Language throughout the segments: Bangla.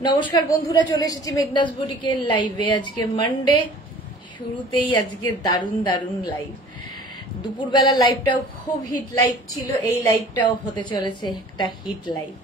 নমস্কার বন্ধুরা, চলে এসেছি মেঘনাস বুটিকের লাইভে। আজকে মানডে, শুরুতেই আজকে দারুণ দারুণ লাইভ। দুপুরবেলা লাইভটাও খুব হিট লাইভ ছিল, এই লাইভটাও হতে চলেছে একটা হিট লাইভ,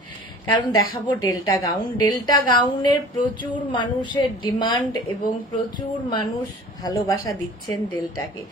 কারণ দেখাবো ডেল্টা গাউন। ডেল্টা গাউনের প্রচুর মানুষের ডিমান্ড এবং প্রচুর মানুষ ভালোবাসা দিচ্ছেন ডেল্টাকে।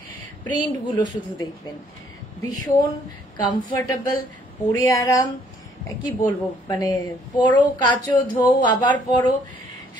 প্রিন্টগুলো শুধু দেখবেন, ভীষণ কমফোর্টেবল, পরে আরাম, কি বলবো, মানে পরো, কাচো, ধোও, আবার পরো,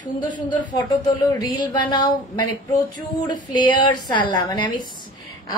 সুন্দর সুন্দর ফটো তোলো, রিল বানাও, মানে প্রচুর ফ্লেয়ার্স আলা, মানে আমি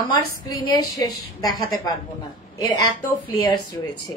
আমার স্ক্রিনে শেষ দেখাতে পারবো না, এর এত ফ্লেয়ার্স রয়েছে।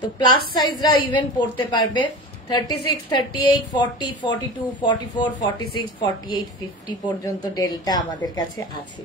তো প্লাস সাইজরা ইভেন পড়তে পারবে। 36, 38, 40, 42, 44, 46, 48, 50 পর্যন্ত ডেল্টা আমাদের কাছে আছে।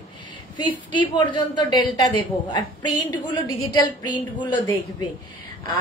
50 পর্যন্ত ডেল্টা দেবো। আর প্রিন্টগুলো, ডিজিটাল প্রিন্টগুলো দেখবে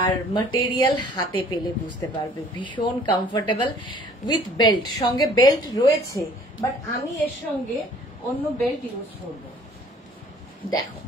আর ম্যাটেরিয়াল হাতে পেলে বুঝতে পারবে, ভীষণ কমফোর্টেবল উইথ বেল্ট। সঙ্গে বেল্ট রয়েছে, বাট আমি এর সঙ্গে অন্য বেল্ট ইউজ করব। দেখো,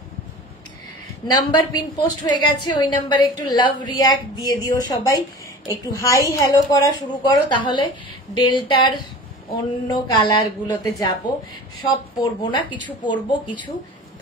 নাম্বার পিন পোস্ট হয়ে গেছে, ওই নাম্বারে একটু লাভ রিয়াক্ট দিয়ে দিও সবাই, একটু হাই হ্যালো করা শুরু করো, তাহলে ডেল্টার অন্য কালার গুলোতে যাব। সব পরবো না, কিছু পরবো, কিছু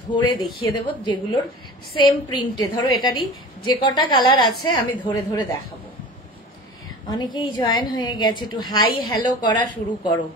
ধরে দেখিয়ে দেবো যেগুলোর সেম প্রিন্টে। ধরো এটারই যে কটা কালার আছে আমি ধরে ধরে দেখাবো। অনেকেই জয়েন হয়ে গেছে, একটু হাই হ্যালো করা শুরু করো,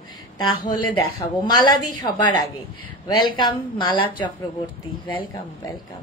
তাহলে দেখাবো। মালাদি সবার আগে, ওয়েলকাম মালা চক্রবর্তী, ওয়েলকাম ওয়েলকাম।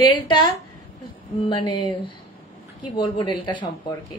ডেল্টা মানে কি বলবো, ডেল্টা সম্পর্কে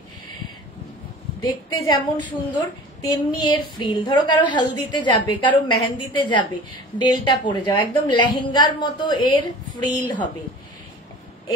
দেখতে যেমন সুন্দর তেমনি এর ফ্রিল। ধরো কারো হলদিতে যাবে, কারো মেহেন্দিতে যাবে, ডেল্টা পরে যাও, একদম লেহেঙ্গার মতো এর ফ্রিল হবে।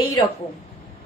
এই রকম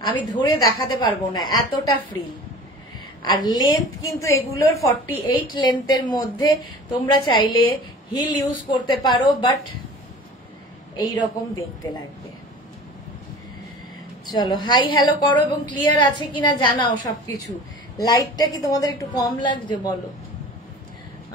আমি ধরে দেখাতে পারবো না, এতটা ফ্রিল। আর লেন্থ কিন্তু এগুলোর 48 লেন্থের মধ্যে। তোমরা চাইলে হিল ইউজ করতে পারো, বাট এই রকম দেখতে লাগবে। চলো হাই হ্যালো করো এবং ক্লিয়ার আছে কিনা জানাও সবকিছু। লাইটটা কি তোমাদের একটু কম লাগছে বলো?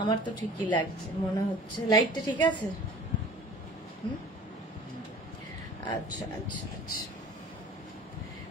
আমার তো ঠিকই লাগছে মনে হচ্ছে। লাইটটা ঠিক আছে? আচ্ছা আচ্ছা আচ্ছা।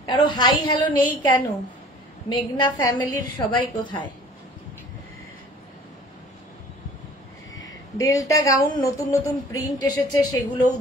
কারো হাই হ্যালো নেই কেন? মেঘনা ফ্যামিলির সবাই কোথায়? ডেল্টা গাউন নতুন নতুন প্রিন্ট এসেছে, সেগুলোও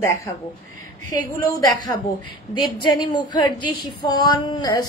দেখাবো। দেবযানী মুখার্জি শিফন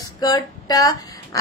স্কার্টটা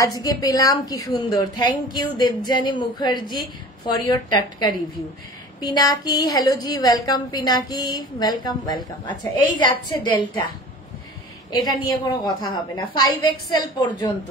আজকে পেলাম, কি সুন্দর। Thank you Debjani Mukherjee for your টাটকা review. Pinaki, hello ji, welcome Pinaki, welcome welcome. আচ্ছা, এই যাচ্ছে ডেল্টা, এটা নিয়ে কোনো কথা হবে না। 5XL পর্যন্ত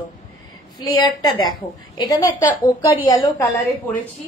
ফ্লেয়ারটা দেখো। এটা না একটা ওকার ইয়েলো কালারে পরেছি,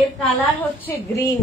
এর কালার হচ্ছে গ্রিন,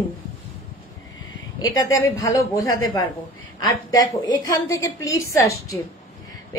এটাতে আমি ভালো বোঝাতে পারবো। আর দেখো এখান থেকে প্লিটস আসছে,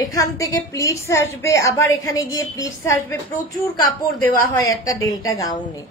এখান থেকে প্লিটস আসবে, আবার এখানে গিয়ে প্লিটস আসবে। প্রচুর কাপড় দেওয়া হয় একটা ডেল্টা গাউনে,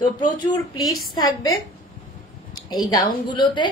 তো প্রচুর প্লিটস থাকবে এই গাউনগুলোতে।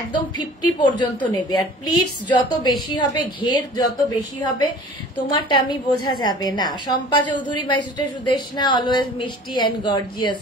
একদম 50 পর্যন্ত নেবে। আর প্লিটস যত বেশি হবে, ঘের যত বেশি হবে, তোমার টামি বোঝা যাবে না। Shampa Chowdhury, my sister Sudeshna, always মিষ্টি অ্যান্ড গর্জিয়াস,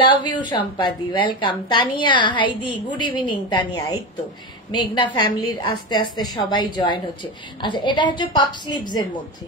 লাভ ইউ শম্পাদি, ওয়েলকাম। তানিয়া, হাইদি, গুড ইভিনিং তানিয়া। এই তো মেঘনা ফ্যামিলির আস্তে আস্তে সবাই জয়েন হচ্ছে। আচ্ছা, এটা হচ্ছে পাপ স্লিভস এর মধ্যে,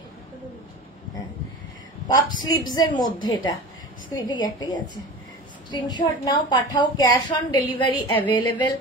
হ্যাঁ পাপ স্লিভস এর মধ্যে। এটা স্ক্রিনে একটাই আছে, স্ক্রিনশট নাও, পাঠাও। Cash on delivery available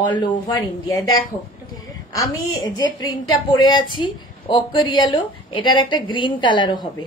all over India. দেখো আমি যে প্রিন্টটা পরে আছি ওকার ইয়েলো, এটার একটা গ্রিন কালারও হবে।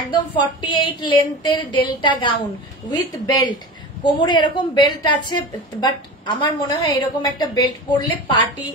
একদম 48 লেন্থের ডেল্টা গাউন উইথ বেল্ট। কোমরে এরকম বেল্ট আছে, বাট আমার মনে হয় এরকম একটা বেল্ট পরলে পার্টি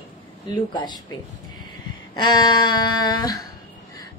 লুক আসবে।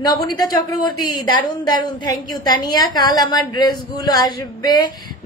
নবনীতা চক্রবর্তী, দারুন দারুন, থ্যাংক ইউ। তানিয়া, কাল আমার ড্রেসগুলো আসবে,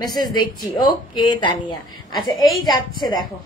মেসেজ দেখছি। ওকে তানিয়া। আচ্ছা, এই যাচ্ছে দেখো,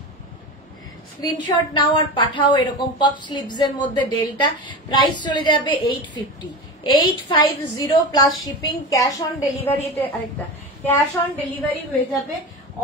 স্ক্রিনশট নাও আর পাঠাও। এরকম পপ স্লিভস এর মধ্যে ডেল্টা, প্রাইস চলে যাবে 850, 850 plus shipping. Cash on delivery, এটা আরেকটা ক্যাশ অন ডেলিভারি হয়ে যাবে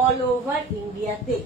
অল ওভার ইন্ডিয়াতে।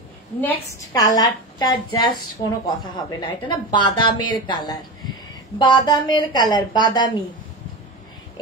নেক্সট কালারটা জাস্ট কোনো কথা হবে না, এটা না বাদামের কালার, বাদামের কালার, বাদামি।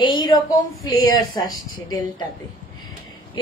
এইরকম ফ্লেয়ার্স আসছে ডেল্টাতে।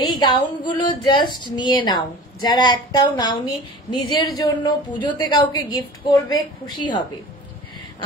এই গাউনগুলো জাস্ট নিয়ে নাও, যারা একটাও নাওনি, নিজের জন্য পুজোতে কাউকে গিফট করবে, খুশি হবে।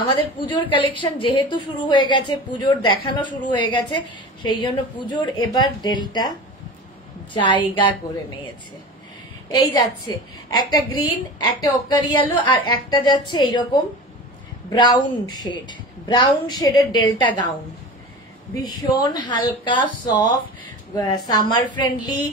আমাদের পুজোর কালেকশন যেহেতু শুরু হয়ে গেছে, পুজোর দেখানো শুরু হয়ে গেছে, সেই জন্য পুজোর এবার ডেলটা জায়গা করে নিয়েছে। এই যাচ্ছে একটা গ্রিন, একটা ওকার ইয়েলো, আর একটা যাচ্ছে এইরকম ব্রাউন শেড, ব্রাউন শেডের ডেল্টা গাউন, ভীষণ হালকা সফট, সামার ফ্রেন্ডলি,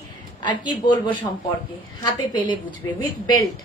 আর কি বলবো সম্পর্কে, হাতে পেলে বুঝবে, উইথ বেল্ট,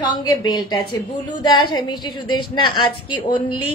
সঙ্গে বেল্ট আছে। বুলু দাস, মিষ্টি সুদেশ না, আজ কি অনলি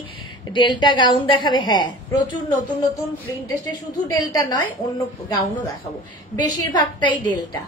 ডেল্টা গাউন দেখাবে? হ্যাঁ, প্রচুর নতুন নতুন প্রিন্ট এসছে, শুধু ডেল্টা নয়, অন্য গাউনও দেখাবো, বেশিরভাগটাই ডেল্টা।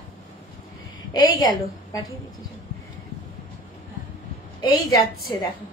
এই গেল, পাঠিয়ে দিচ্ছি, এই যাচ্ছে দেখো।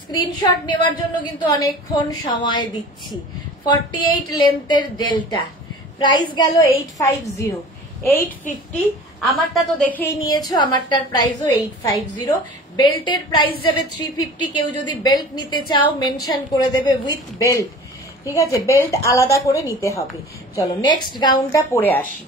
স্ক্রিনশট নেওয়ার জন্য কিন্তু অনেকক্ষণ সময় দিচ্ছি। 48 লেন্থের ডেল্টা, প্রাইস গেল 850, 850। আমারটা তো দেখেই নিয়েছো, আমারটার প্রাইসও 850। বেল্টের প্রাইস যাবে 350। কেউ যদি বেল্ট নিতে চাও মেনশন করে দেবে উইথ বেল্ট, ঠিক আছে? বেল্ট আলাদা করে নিতে হবে। চলো নেক্সট গাউনটা পরে আসি।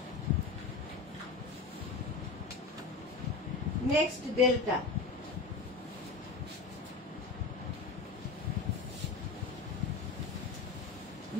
নেক্সট ডেল্টা,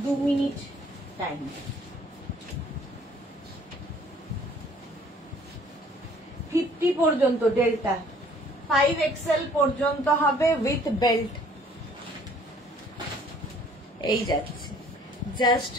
দু মিনিট টাইম। 50 পর্যন্ত ডেল্টা, 5XL পর্যন্ত হবে উইথ বেল্ট। এই যাচ্ছে, জাস্ট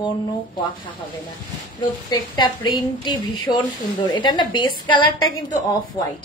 কোনো কথা হবে না, প্রত্যেকটা প্রিন্টই ভীষণ সুন্দর। এটা না বেস কালারটা কিন্তু অফ হোয়াইট,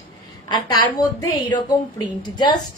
আর তার মধ্যে এইরকম প্রিন্ট, জাস্ট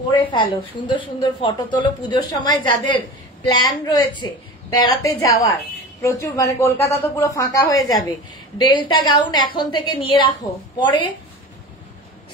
পরে ফেলো, সুন্দর সুন্দর ফটো তোলো। পুজোর সময় যাদের প্ল্যান রয়েছে বেড়াতে যাওয়ার, প্রচুর, মানে কলকাতা তো পুরো ফাঁকা হয়ে যাবে, ডেল্টা গাউন এখন থেকে নিয়ে রাখো, পরে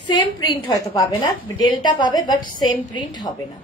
সেম প্রিন্ট হয়তো পাবে না, ডেল্টা পাবে বাট সেম প্রিন্ট হবে না।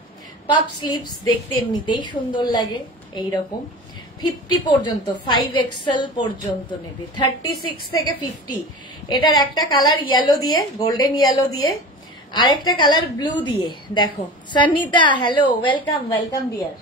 পাপ স্লিভস দেখতে এমনিতেই সুন্দর লাগে, এইরকম। 50 পর্যন্ত, 5XL পর্যন্ত নেবে, 36 থেকে 50। এটার একটা কালার ইয়েলো দিয়ে, গোল্ডেন ইয়েলো দিয়ে, আর একটা কালার ব্লু দিয়ে। দেখো Sonita, hello, welcome, welcome dear.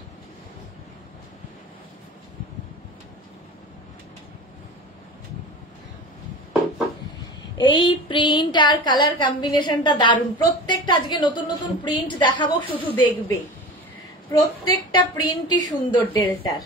এই প্রিন্ট আর কালার কম্বিনেশনটা দারুণ। প্রত্যেকটা আজকে নতুন নতুন প্রিন্ট দেখাবো, শুধু দেখবে, প্রত্যেকটা প্রিন্টই সুন্দর ডেল্টার।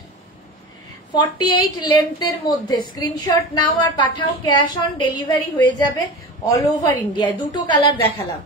48 লেন্থের মধ্যে স্ক্রিনশট নাও আর পাঠাও, ক্যাশ অন ডেলিভারি হয়ে যাবে অল ওভার ইন্ডিয়ায়। দুটো কালার দেখালাম,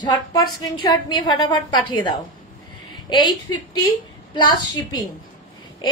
ঝটপট স্ক্রিনশট নিয়ে ফাটাফাট পাঠিয়ে দাও। 850 প্লাস শিপিং,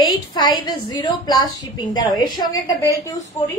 850 প্লাস শিপিং। দাঁড়াও, এর সঙ্গে একটা বেল্ট ইউজ করি,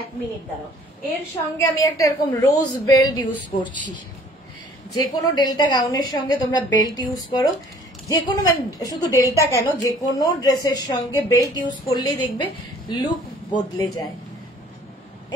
1 মিনিট দাঁড়াও। এর সঙ্গে আমি একটা এরকম রোজ বেল্ট ইউজ করছি। যে কোনো ডেল্টা গাউনের সঙ্গে তোমরা বেল্ট ইউজ করো, যে কোনো, মানে শুধু ডেল্টা কেন, যে কোনো ড্রেসের সঙ্গে বেল্ট ইউজ করলেই দেখবে লুক বদলে যায়।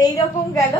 এইরকম গেল,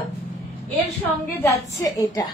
এর সঙ্গে যাচ্ছে এটা,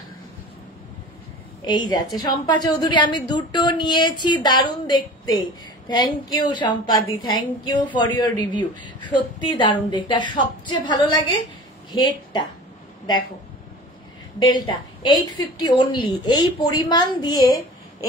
এই যাচ্ছে। শম্পা চৌধুরী, আমি দুটো নিয়েছি, দারুণ দেখতে। থ্যাংক ইউ শম্পাদি, thank you for your review, সত্যি দারুণ দেখতে। আর সবচেয়ে ভালো লাগে হেডটা, দেখো ডেল্টা 850 অনলি, এই পরিমাণ দিয়ে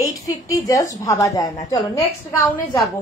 850 জাস্ট ভাবা যায় না। চলো নেক্সট গাউনে যাব।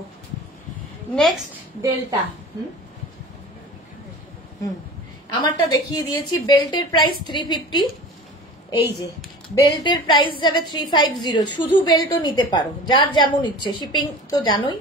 নেক্সট ডেল্টা, আমারটা দেখিয়ে দিয়েছি। বেল্টের প্রাইস 350, এই যে বেল্টের প্রাইস যাবে 350। শুধু বেল্টও নিতে পারো, যার যেমন ইচ্ছে। শিপিং তো জানোই,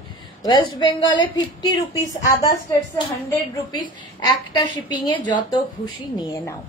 ওয়েস্ট বেঙ্গলে 50 রুপিস, আদার স্টেটসে 100 রুপিস। একটা শিপিং এ যত খুশি নিয়ে নাও।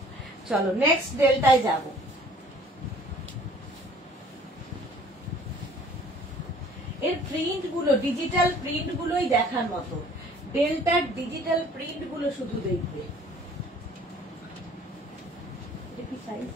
চলো নেক্সট ডেল্টায় যাব। এর প্রিন্ট গুলো, ডিজিটাল প্রিন্ট গুলোই দেখার মতো। ডেল্টার ডিজিটাল প্রিন্ট গুলো শুধু দেখবে। এটা কি সাইজ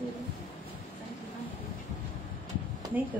নেই তো?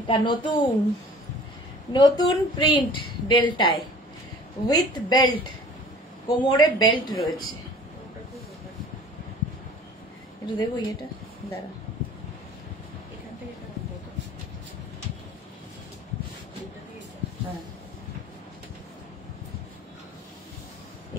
এটা নতুন নতুন প্রিন্ট ডেল্টায় উইথ বেল্ট, কোমরে বেল্ট রয়েছে। একটু দেখো এটা, দাঁড়া,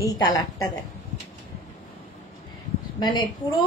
এই কালারটা দেখো, মানে পুরো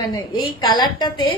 মানে এই কালারটাতে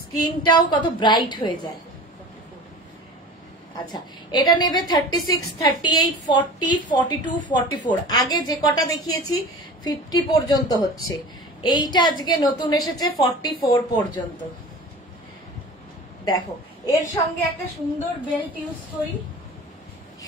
স্কিনটাও কত ব্রাইট হয়ে যায়। আচ্ছা, এটা নেবে 36, 38, 40, 42, 44। আগে যে কটা দেখিয়েছি 50 পর্যন্ত হচ্ছে, এইটা আজকে নতুন এসেছে 44 পর্যন্ত। দেখো, এর সঙ্গে একটা সুন্দর বেল্ট ইউজ করি,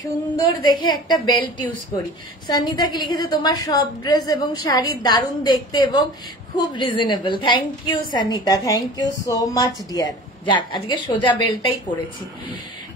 সুন্দর দেখে একটা বেল্ট ইউজ করি। সানিতা কি লিখেছে, তোমার সব ড্রেস এবং শাড়ি দারুণ দেখতে এবং খুব reasonable. Thank you Sanita, thank you so much dear. যাক, আজকে সোজা বেল্টটাই পরেছি।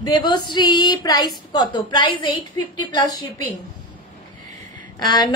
দেবশ্রী, প্রাইস কত? Price 850 plus shipping.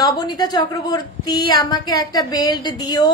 Nabanita Chakraborty, আমাকে একটা বেল্ট দিও।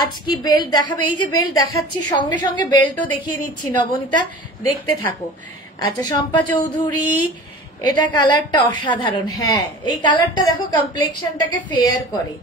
আজ কি বেল্ট দেখাবে? এই যে বেল্ট দেখাচ্ছি, সঙ্গে সঙ্গে বেল্টও দেখিয়ে নিচ্ছি। নবনীতা, দেখতে থাকো। আচ্ছা, শম্পা চৌধুরী, এটা কালারটা অসাধারণ। হ্যাঁ, এই কালারটা দেখো, কমপ্লেক্সনটাকে ফেয়ার করে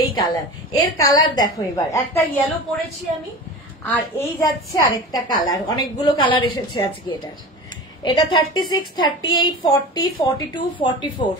এই কালার। এর কালার দেখো, এবার একটা ইয়েলো পরেছি আমি, আর এই যাচ্ছে আরেকটা কালার। অনেকগুলো কালার এসেছে আজকে এটার। এটা 36, 38, 40, 42, 44,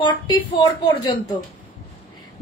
44 পর্যন্ত।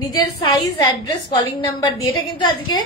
নিজের সাইজ, অ্যাড্রেস, কলিং নাম্বার দিয়ে। এটা কিন্তু আজকে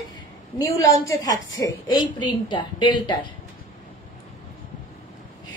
নিউ লঞ্চে থাকছে এই প্রিন্টটা, ডেল্টার।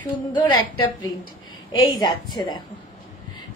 সুন্দর একটা প্রিন্ট, এই যাচ্ছে দেখো।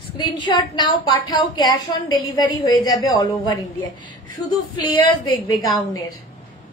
স্ক্রিনশট নাও, পাঠাও, ক্যাশ অন ডেলিভারি হয়ে যাবে অল ওভার ইন্ডিয়া। শুধু ফ্লেয়ার দেখবে গাউনের,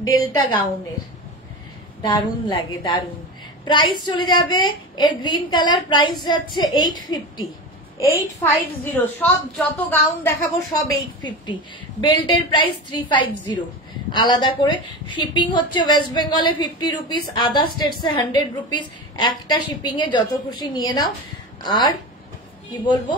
ডেল্টা গাউনের, দারুণ লাগে, দারুণ। প্রাইস চলে যাবে, এর গ্রিন কালার প্রাইস যাচ্ছে 850, 850। সব যত গাউন দেখাবো সব 850। বেল্টের প্রাইস 350 আলাদা করে। শিপিং হচ্ছে ওয়েস্ট বেঙ্গলে 50 রুপিস, আদার স্টেটসে 100 রুপিস। একটা শিপিং এ যত খুশি নিয়ে নাও। আর কি বলবো,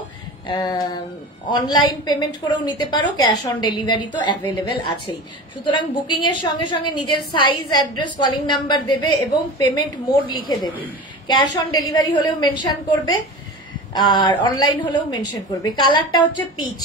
অনলাইন পেমেন্ট করেও নিতে পারো, ক্যাশ অন ডেলিভারি তো অ্যাভেলেবেল আছেই। সুতরাং বুকিং এর সঙ্গে সঙ্গে নিজের সাইজ, অ্যাড্রেস, কলিং নাম্বার দেবে এবং পেমেন্ট মোড লিখে দেবে। ক্যাশ অন ডেলিভারি হলেও মেনশন করবে, আর অনলাইন হলেও মেনশন করবে। কালারটা হচ্ছে পিচ,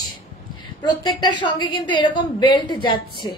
প্রত্যেকটার সঙ্গে কিন্তু এরকম বেল্ট যাচ্ছে।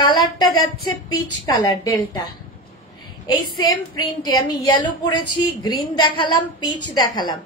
কালারটা যাচ্ছে পিচ কালার, ডেল্টা। এই সেম প্রিন্টে আমি ইয়েলো পরেছি, গ্রিন দেখালাম, পিচ দেখালাম।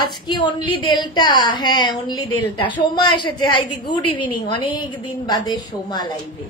আজ কি অনলি ডেল্টা? হ্যাঁ, অনলি ডেল্টা। সোমা এসেছে, হাইদি গুড ইভিনিং। অনেক দিন বাদে সোমা লাইভে।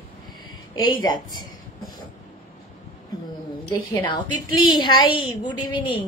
এই যাচ্ছে, দেখে নাও। Titli, hi, good evening.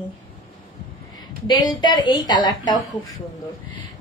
ডেল্টার এই কালারটাও খুব সুন্দর।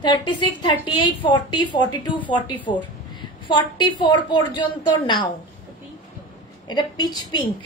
36, 38, 40, 42, 44, 44 পর্যন্ত নাও। এটা pitch pink,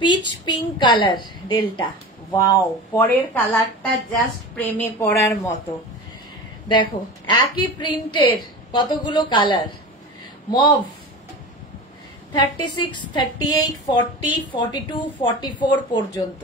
pitch pink colour, delta. Wow, পরের কালারটা জাস্ট প্রেমে পড়ার মতো। দেখো, একই প্রিন্টের কতগুলো কালার। মভ, 36, 38, 40, 42, 44 পর্যন্ত,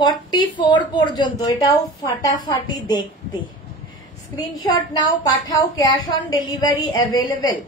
44 পর্যন্ত। এটাও ফাটাফাটি দেখতে। স্ক্রিনশট নাও, পাঠাও, cash on delivery available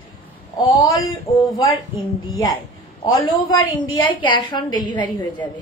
all over ইন্ডিয়ায়। অল ওভার ইন্ডিয়ায় ক্যাশ অন ডেলিভারি হয়ে যাবে।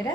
এটা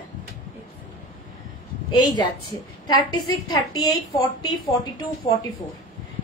এই যাচ্ছে 36, 38, 40, 42, 44।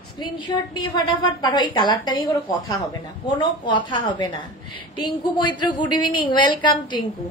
স্ক্রিনশট নিয়ে ফাটাফাট পাঠাও। এই কালারটা নিয়ে কোনো কথা হবে না, কোনো কথা হবে না। Tinku Maitra, good evening, welcome Tinku.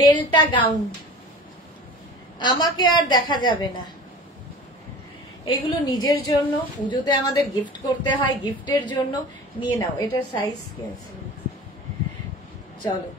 Delta gown, আমাকে আর দেখা যাবে না। এগুলো নিজের জন্য, পুজোতে আমাদের গিফট করতে হয়, গিফটের জন্য নিয়ে নাও। এটার সাইজ কি আছে? চলো,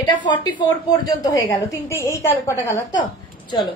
এটা 44 পর্যন্ত হয়ে গেল। তিনটে, এই কালার, কটা কালার তো? চলো,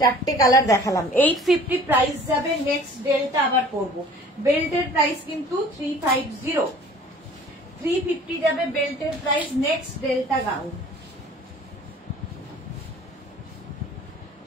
চারটে কালার দেখালাম। 850 প্রাইস যাবে। নেক্সট বেল্টটা আবার করবো। বেল্টের প্রাইস কিন্তু 350, 350 যাবে বেল্টের price. Next delta gown,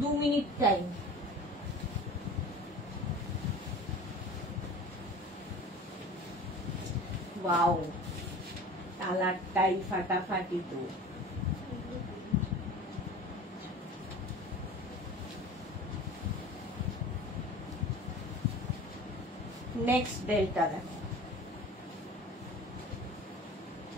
2 minute time. Wow, কালারটাই ফাটাফাটি তো। নেক্সট ডেল্টা দেখো।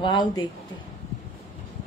ওয়াও, দেখতে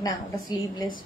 না, ওটা স্লিভলেস।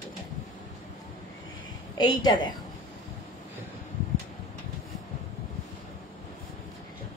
এইটা দেখো,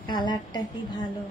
কালারটা কি ভালো।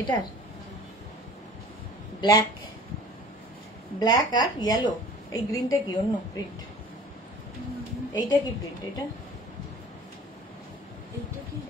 এটার ব্ল্যাক, ব্ল্যাক আর ইয়েলো। এই গ্রিনটা কি অন্য প্রিন্ট? এইটা কি প্রিন্ট? এটা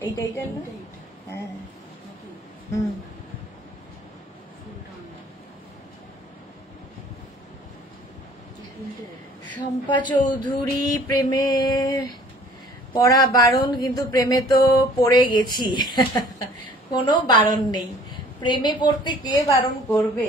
এইটা এইটা না? হ্যাঁ, শম্পা চৌধুরী, প্রেমে পড়া বারণ, কিন্তু প্রেমে তো পড়ে গেছি। কোনো বারণ নেই, প্রেমে পড়তে কে বারণ করবে।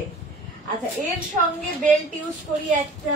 আচ্ছা, এর সঙ্গে বেল্ট ইউজ করি একটা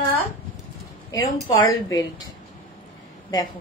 এরকম পার্ল বেল্ট। দেখো,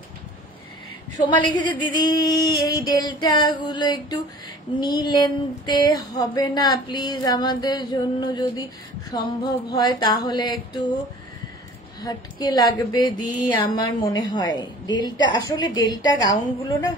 সোমা লিখেছে দিদি এই ডেল্টা গুলো একটু নি লেনতে হবে না প্লিজ, আমাদের জন্য যদি সম্ভব হয় তাহলে একটু হাটকে লাগবে দি আমার মনে হয়। ডেল্টা, আসলে ডেল্টা গাউন গুলো না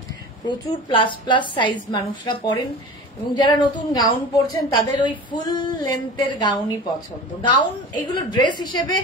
প্রচুর প্লাস প্লাস সাইজ মানুষরা পরেন, এবং যারা নতুন গাউন পরছেন তাদের ওই ফুল লেন্থের গাউনই পছন্দ। গাউন এগুলো ড্রেস হিসেবে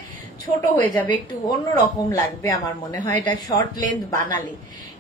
ছোট হয়ে যাবে, একটু অন্যরকম লাগবে আমার মনে হয় এটা শর্ট লেন্থ বানালে।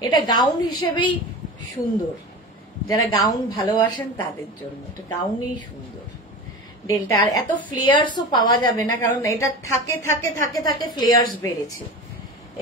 এটা গাউন হিসেবেই সুন্দর, যারা গাউন ভালোবাসেন তাদের জন্য এটা গাউনই সুন্দর। ডেল্টা আর এত ফ্লেয়ার্সও পাওয়া যাবে না, কারণ এটা থাকে থাকে থাকে থাকে ফ্লেয়ার্স বেড়েছে।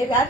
এবার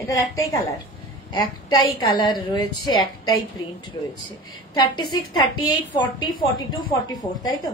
এটার একটাই কালার রয়েছে, একটাই প্রিন্ট রয়েছে। 36, 38, 40, 42, 44, তাই তো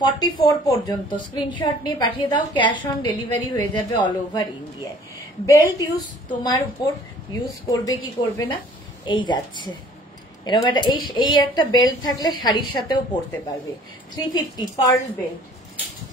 44 পর্যন্ত স্ক্রিনশট নিয়ে পাঠিয়ে দাও, ক্যাশ অন ডেলিভারি হয়ে যাবে অল ওভার ইন্ডিয়ায়। বেল্ট ইউজ তোমার উপর, ইউজ করবে কি করবে না এই যাচ্ছে। এরকম একটা এই একটা বেল্ট থাকলে শাড়ির সাথেও পরতে পারবে। 350 পার্ল বেল্ট,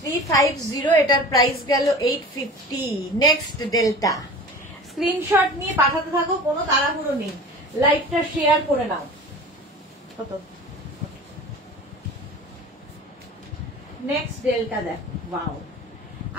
350, এটার প্রাইস গেল 850। নেক্সট ডেল্টা, স্ক্রিনশট নিয়ে পাঠাতে থাকো, কোনো তাড়াহুড়ো নেই, লাইভটা শেয়ার করে নাও। কত নেক্সট ডেল্টা দেখো, ওয়াও,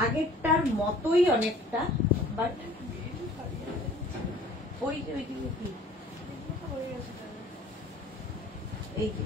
আগেরটার মতোই অনেকটা, বাট ওই এই যে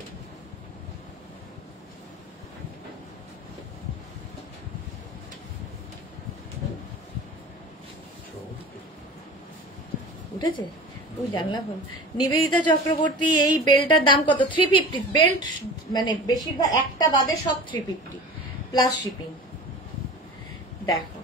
উঠেছে, তুই জানলা খোল। নিবেদিতা চক্রবর্তী, এই বেল্টটার দাম কত? 350। বেল্ট মানে বেশিরভাগ একটা বাদে সব 350 প্লাস শিপিং। দেখো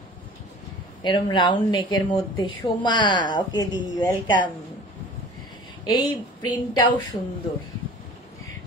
এরম রাউন্ড নেকের মধ্যে, সোমা ওকে দি ওয়েলকাম। এই প্রিন্টটাও সুন্দর,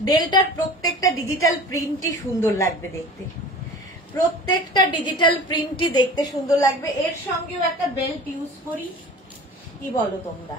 ডেল্টার প্রত্যেকটা ডিজিটাল প্রিন্টই সুন্দর লাগবে দেখতে, প্রত্যেকটা ডিজিটাল প্রিন্টই দেখতে সুন্দর লাগবে। এর সঙ্গেও একটা বেল্ট ইউজ করি, কি বলো তোমরা?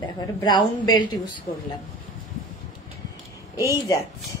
দেখো একটা ব্রাউন বেল্ট ইউজ করলাম, এই যাচ্ছে।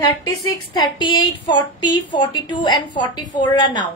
$36, $38, $40, $42 and $44 নাও,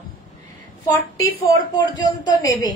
44 পর্যন্ত নেবে।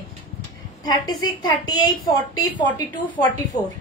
36, 38, $40, $42, $44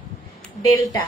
ডেল্টা।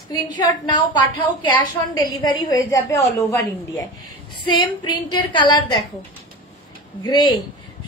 স্ক্রিনশট নাও, পাঠাও, ক্যাশ অন ডেলিভারি হয়ে যাবে অল ওভার ইন্ডিয়ায়। সেম প্রিন্টের কালার দেখো, গ্রে।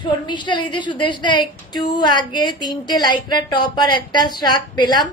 শর্মিষ্ঠা লিখে সুদেশনা একটু আগে 3টে লাইকরা টপ আর একটা শাক পেলাম,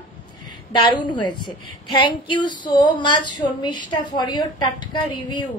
দারুণ হয়েছে। Thank you so much Sharmistha for your টাটকা রিভিউ।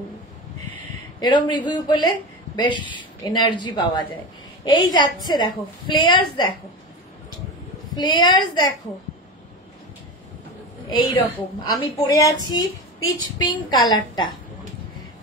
এরম রিভিউ পেলে বেশ এনার্জি পাওয়া যায়। এই যাচ্ছে দেখো, ফ্লেয়ার্স দেখো, ফ্লেয়ার্স দেখো, এই রকম। আমি পরে আছি পিচ পিঙ্ক কালারটা,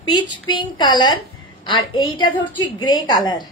পিচ পিঙ্ক কালার, আর এইটা ধরছি গ্রে কালার।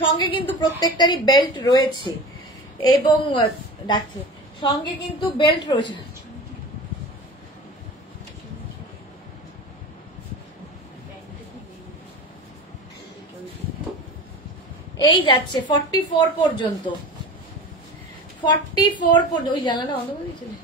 সঙ্গে কিন্তু প্রত্যেকটারই বেল্ট রয়েছে, এবং দেখছি সঙ্গে কিন্তু বেল্ট রয়েছে। এই যাচ্ছে 44 পর্যন্ত, 44 পর্যন্ত। ওই জানলাটা বন্ধ করে দিয়েছিলে?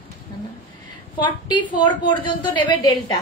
44 পর্যন্ত নেবে ডেল্টা।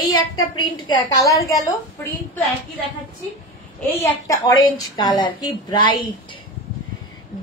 এই একটা প্রিন্ট কালার গেল, প্রিন্ট তো একই দেখাচ্ছি। এই একটা অরেঞ্জ কালার, কি ব্রাইট,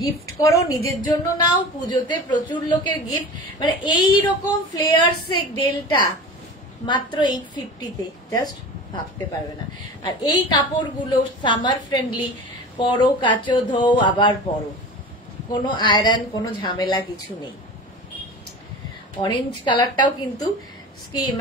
গিফট করো, নিজের জন্য নাও, পুজোতে প্রচুর লোকের গিফট। মানে এই রকম ফ্লেয়ার্স ডেল্টা মাত্র 850-তে, জাস্ট ভাবতে পারবে না। আর এই কাপড়গুলো সামার ফ্রেন্ডলি, পরো, কাচো, ধোও, আবার পরো, কোনো আয়রন, কোনো ঝামেলা কিছু নেই। অরেঞ্জ কালারটাও কিন্তু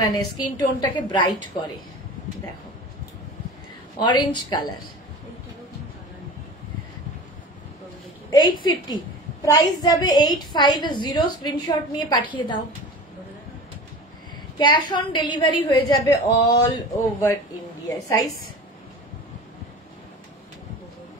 মানে স্কিন টোনটাকে ব্রাইট করে। দেখো অরেঞ্জ কালার, 850, প্রাইস যাবে 850। স্ক্রিনশট নিয়ে পাঠিয়ে দাও, ক্যাশ অন ডেলিভারি হয়ে যাবে অল ওভার ইন্ডিয়া। সাইজ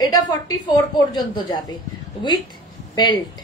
এটা 44 পর্যন্ত যাবে with belt.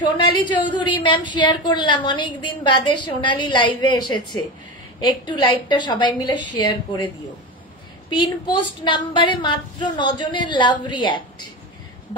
Sonali Chowdhury ma'am share করলাম, অনেকদিন বাদে সোনালী লাইভে এসেছে, একটু লাইভটা সবাই মিলে শেয়ার করে দিও। পিন পোস্ট নাম্বারে মাত্র 9 জনের লাভ রিঅ্যাক্ট,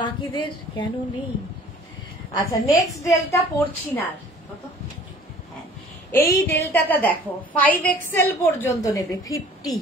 বাকিদের কেন নেই? আচ্ছা নেক্সট ডেলটা পড়ছি না আর। কত? হ্যাঁ এই ডেলটাটা দেখো 5XL পর্যন্ত নেবে, 50,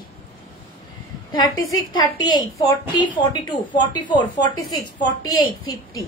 36, 38, 40, 42, 44, 46, 48, 50,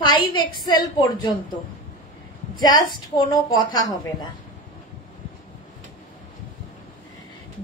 5XL পর্যন্ত। জাস্ট কোনো কথা হবে না,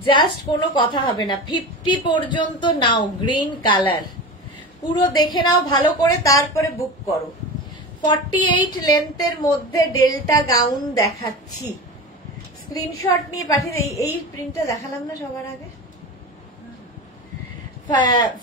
জাস্ট কোনো কথা হবে না। 50 পর্যন্ত নাও, গ্রিন কালার পুরো দেখে নাও ভালো করে, তারপরে বুক করো। 48 লেন্থের মধ্যে ডেল্টা গাউন দেখাচ্ছি, স্ক্রিনশট নিয়ে পাঠিয়ে দেই। এই প্রিন্টটা দেখালাম না সবার আগে?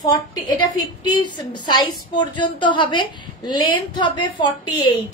40, এটা 50 সাইজ পর্যন্ত হবে, লেন্থ হবে 48,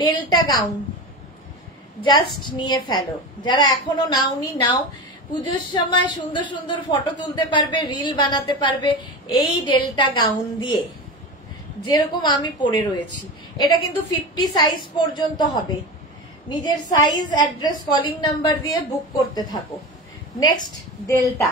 ডেল্টা গাউন। জাস্ট নিয়ে ফেলো, যারা এখনো নাওনি নাও। পুজোর সময় সুন্দর সুন্দর ফটো তুলতে পারবে, রিল বানাতে পারবে এই ডেল্টা গাউন দিয়ে, যেরকম আমি পরে রয়েছি। এটা কিন্তু 50 সাইজ পর্যন্ত হবে। নিজের সাইজ, অ্যাড্রেস, কলিং নাম্বার দিয়ে বুক করতে থাকো। নেক্সট ডেল্টা,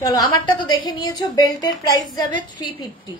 চলো আমারটা তো দেখে নিয়েছো। বেল্টের প্রাইস যাবে 350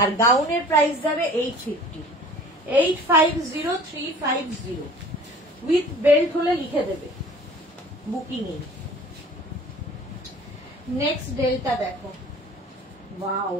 আর গাউনের প্রাইস যাবে 850, 850, 350। উইথ বেল্ট হলে লিখে দেবে বুকিং এ। নেক্সট ডেল্টা দেখো, ওয়াও,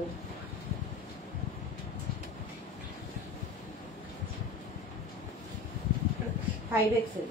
XL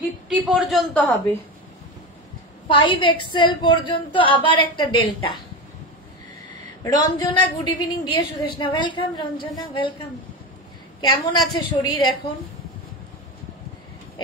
50 পর্যন্ত হবে, 5XL পর্যন্ত। আবার একটা delta. Ranjana good evening deer Sudeshna, welcome Ranjana, welcome. কেমন আছে শরীর এখন?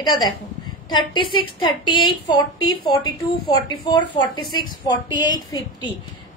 এটা দেখো 36, 38, 40, 42, 44, 46, 48, 50,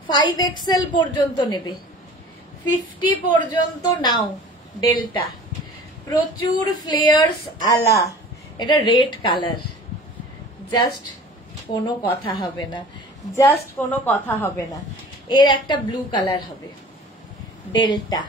5XL পর্যন্ত নেবে, 50 পর্যন্ত নাও ডেল্টা। প্রচুর ফ্লেয়ার্স আলা, এটা রেড কালার। জাস্ট কোনো কথা হবে না, জাস্ট কোনো কথা হবে না। এর একটা ব্লু কালার হবে ডেল্টা।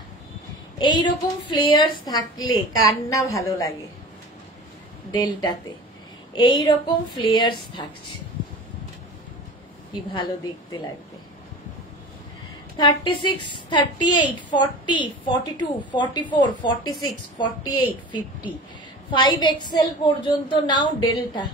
এইরকম ফ্লেয়ার্স থাকলে কার না ভালো লাগে? ডেল্টাতে এইরকম ফ্লেয়ার্স থাকছে, কি ভালো দেখতে লাগবে। 36, 38, 40, 42, 44, 46, 48, 50, 5XL পর্যন্ত নাও ডেল্টা,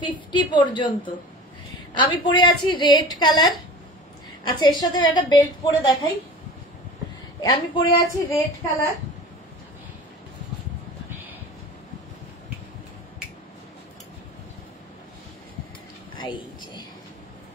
50 পর্যন্ত। আমি পরে আছি রেড কালার। আচ্ছা এর সাথে একটা বেল্ট পরে দেখাই। আমি পরে আছি রেড কালার, এই যে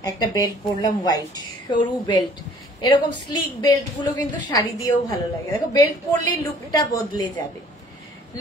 একটা বেল্ট পরলাম হোয়াইট, সরু বেল্ট। এরকম স্লিক বেল্ট গুলো কিন্তু শাড়ি দিয়েও ভালো লাগে। দেখো বেল্ট পরলেই লুকটা বদলে যাবে,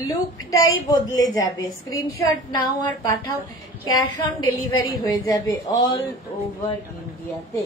লুকটাই বদলে যাবে। স্ক্রিনশট নাও আর পাঠাও, ক্যাশ অন ডেলিভারি হয়ে যাবে অল ওভার ইন্ডিয়াতে।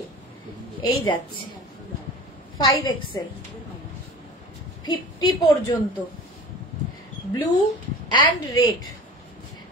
এই যাচ্ছে 5XL, 50 পর্যন্ত, ব্লু অ্যান্ড রেড।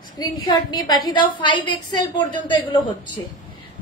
স্ক্রিনশট নিয়ে পাঠিয়ে দাও। 5XL পর্যন্ত এগুলো হচ্ছে,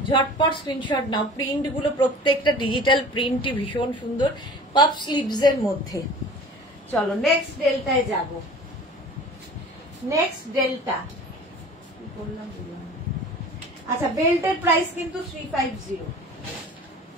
ঝটপট স্ক্রিনশট নাও। প্রিন্ট গুলো প্রত্যেকটা ডিজিটাল প্রিন্টই ভীষণ সুন্দর, পাফ স্লিভস এর মধ্যে। চলো নেক্সট ডেল্টায় যাব। নেক্সট ডেল্টা আচ্ছা বেল্টের প্রাইস কিন্তু 350,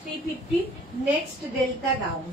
350। নেক্সট ডেল্টা গাউন,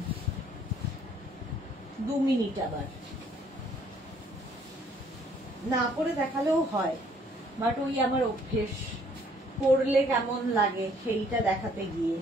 2 মিনিট আবার না পরে দেখালেও হয়, বাট ওই আমার অভ্যেস, পরলে কেমন লাগে সেইটা দেখাতে গিয়ে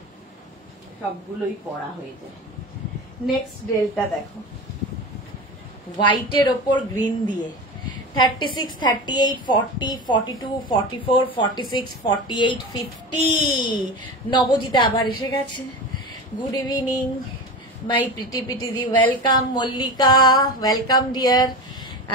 সবগুলোই পরা হয়ে যায়। নেক্সট ডেলটা দেখো, হোয়াইটের ওপর গ্রিন দিয়ে, 36, 38, 40, 42, 44, 46, 48, 50। নবজিতা আবার এসে গেছে। Good evening my pretty PT the, welcome. Mallika welcome deer.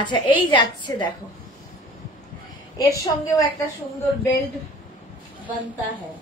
আচ্ছা এই যাচ্ছে দেখো, এর সঙ্গেও একটা সুন্দর বেল্ট बनता है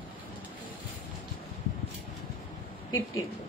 50।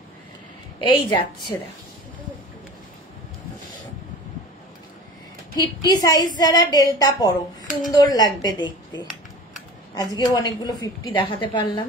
এই যাচ্ছে দেখো 50 সাইজ যারা ডেল্টা পরো, সুন্দর লাগবে দেখতে। আজকেও অনেকগুলো 50 দেখাতে পারলাম।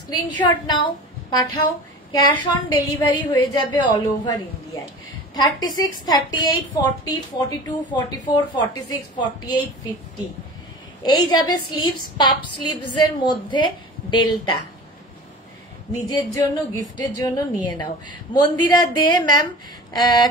স্ক্রিনশট নাও, পাঠাও, ক্যাশ অন ডেলিভারি হয়ে যাবে অল ওভার ইন্ডিয়ায়। 36, 38, 40, 42, 44, 46, 48, 50 এই যাবে স্লিভস, পাপ স্লিভস এর মধ্যে ডেল্টা। নিজের জন্য গিফটের জন্য নিয়ে নাও। মন্দিরা দে ম্যাম,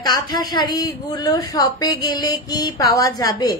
কাঁথা শাড়িগুলো শপে গেলে কি পাওয়া যাবে?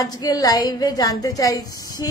আজকে লাইভে জানতে চাইছি,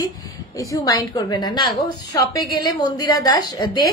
কিছু মাইন্ড করবে না। না গো, শপে গেলে মন্দিরা দাস দে,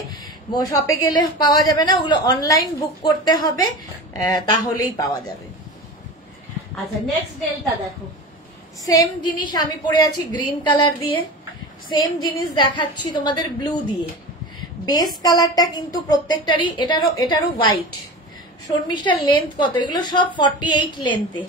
শপে গেলে পাওয়া যাবে না, ওগুলো অনলাইন বুক করতে হবে, তাহলেই পাওয়া যাবে। আচ্ছা, নেক্সট ডেলটা দেখো। সেম জিনিস আমি পরে আছি গ্রিন কালার দিয়ে, সেম জিনিস দেখাচ্ছি তোমাদের ব্লু দিয়ে। বেস কালারটা কিন্তু প্রত্যেকটারই, এটারও হোয়াইট। শর্মিষ্ঠার লেন্থ কত? এগুলো সব 48 লেন্থের,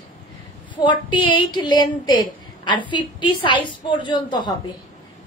48 লেন্থের, আর 50 সাইজ পর্যন্ত হবে।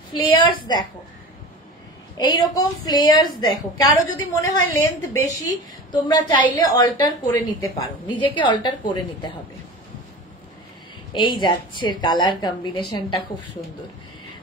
ফ্লেয়ার্স দেখো, এইরকম ফ্লেয়ার্স দেখো। কারো যদি মনে হয় লেন্থ বেশি, তোমরা চাইলে অল্টার করে নিতে পারো, নিজেকে অল্টার করে নিতে হবে। এই যাচ্ছে কালার কম্বিনেশনটা খুব সুন্দর,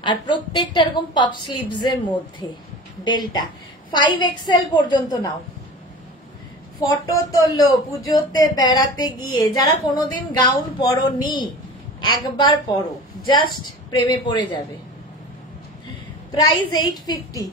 আর প্রত্যেকটা এরকম পাপ স্লিভস এর মধ্যে ডেল্টা। 5XL পর্যন্ত নাও। ফটো তোলো পুজোতে বেড়াতে গিয়ে, যারা কোনোদিন গাউন পরোনি একবার পরো, জাস্ট প্রেমে পড়ে যাবে। প্রাইস 850,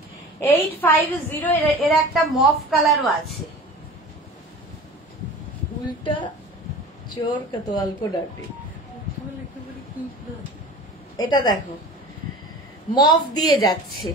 850। এর একটা মফ কালারও আছে। উল্টা চোর কতোয়াল কো ডাটে, এটা দেখো মফ দিয়ে যাচ্ছে,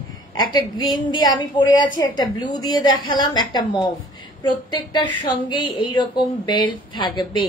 একটা গ্রিন দিয়ে আমি পরে আছি, একটা ব্লু দিয়ে দেখালাম, একটা মফ। প্রত্যেকটার সঙ্গেই এইরকম বেল্ট থাকবে।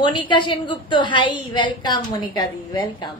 মনিকা সেনগুপ্ত, হাই, ওয়েলকাম মনিকা দি, ওয়েলকাম।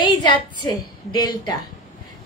এই যাচ্ছে ডেল্টা।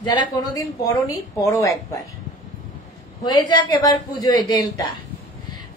যারা কোনোদিন পরনি, পরো একবার, হয়ে যাক এবার পুজোয় ডেল্টা।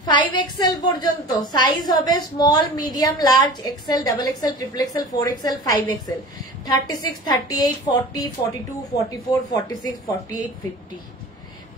5XL পর্যন্ত সাইজ হবে, small, medium, large, XL, double XL, triple XL, 4XL, 5XL, 36, 38, 40, 42, 44, 46, 48, 50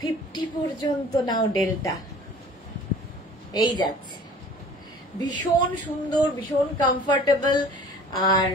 50 পর্যন্ত নাও ডেল্টা। এই যাচ্ছে, ভীষণ সুন্দর, ভীষণ কমফোর্টেবল, আর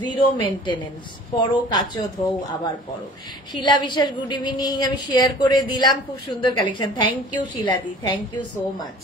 জিরো মেনটেনেন্স। পরো, কাচো, ধোও, আবার পরো। শিলা বিশ্বাস, গুড ইভিনিং। আমি শেয়ার করে দিলাম, খুব সুন্দর কালেকশন। থ্যাংক ইউ শিলাদি, থ্যাংক ইউ সো মাচ।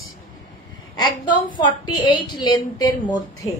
একদম 48 লেন্থের মধ্যে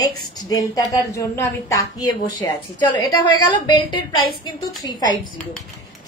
নেক্সট ডেল্টাটার জন্য আমি তাকিয়ে বসে আছি। চলো, এটা হয়ে গেল। বেল্টের প্রাইস কিন্তু 350,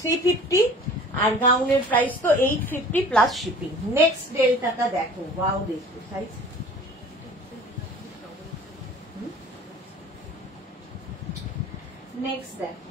350, আর গাউনের প্রাইস তো 850 প্লাস শিপিং। নেক্সট ডেল্টাটা দেখো, ওয়াও, দেখো সাইজ। নেক্সট দেখো,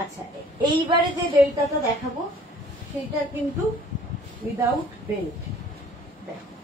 আচ্ছা এইবারে যে ডেল্টাটা দেখাবো সেটা কিন্তু উইদাউট বেল্ট। দেখো,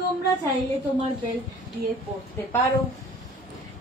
তোমরা চাইলে তোমার বেল্ট দিয়ে পরতে পারো।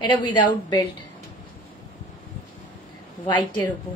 এটা উইদাউট বেল্ট, হোয়াইটের উপর,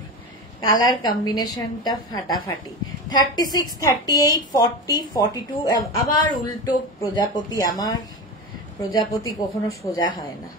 কালার কম্বিনেশনটা ফাটাফাটি। 36, 38, 40, 42, আবার উল্টো প্রজাপতি। আমার প্রজাপতি কখনো সোজা হয় না,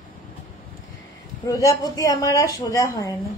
প্রজাপতি আমার আর সোজা হয় না।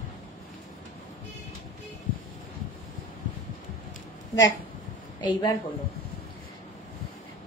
দেখ, এইবার হলো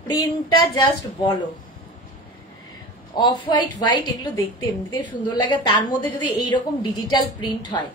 প্রিন্টটা, জাস্ট বলো। অফ হোয়াইট, হোয়াইট, এগুলো দেখতে এমনিতে সুন্দর লাগে, তার মধ্যে যদি এইরকম ডিজিটাল প্রিন্ট হয়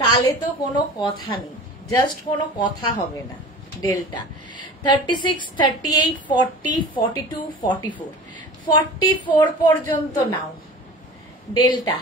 তাহলে তো কোনো কথা নেই, জাস্ট কোনো কথা হবে না। ডেল্টা 36, 38, 40, 42, 44, 44 পর্যন্ত নাও ডেল্টা।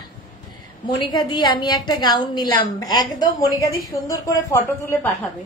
মনিকা দি, আমি একটা গাউন নিলাম, একদম মনিকা দি সুন্দর করে ফটো তুলে পাঠাবে।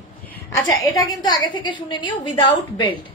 আচ্ছা, এটা কিন্তু আগে থেকে শুনে নিও, উইদাউট বেল্ট।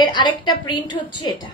এর আরেকটা প্রিন্ট হচ্ছে এটা,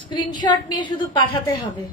স্ক্রিনশট নিয়ে শুধু পাঠাতে হবে।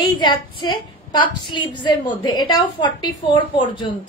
এই যাচ্ছে পাপ স্লিভস এর মধ্যে, এটাও 44 পর্যন্ত,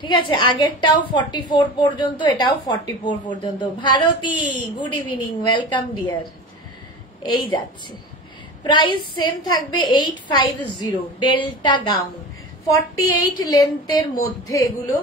ঠিক আছে, আগেরটাও 44 পর্যন্ত, এটাও 44 পর্যন্ত। Bharati, good evening, welcome dear. এই যাচ্ছে, প্রাইস সেম থাকবে 850, ডেল্টা গাউন, 48 লেন্থের মধ্যে এগুলো,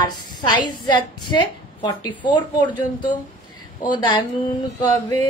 আর সাইজ যাচ্ছে 44 পর্যন্ত। ও দারুন, কবে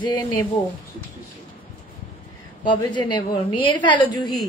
যে নেব, কবে যে নেব, নিয়ে ফেলো জুহি।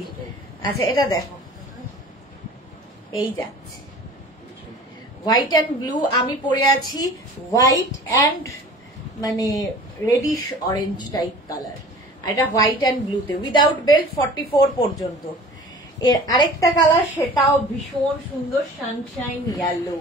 আচ্ছা, এটা দেখো, এই যাচ্ছে হোয়াইট অ্যান্ড ব্লু। আমি পরে আছি হোয়াইট অ্যান্ড মানে রেডিশ অরেঞ্জ টাইপ কালার, এটা হোয়াইট অ্যান্ড ব্লুতে উইদাউট বেল্ট 44 পর্যন্ত। এর আরেকটা কালার সেটাও ভীষণ সুন্দর, সানশাইন ইয়েলো,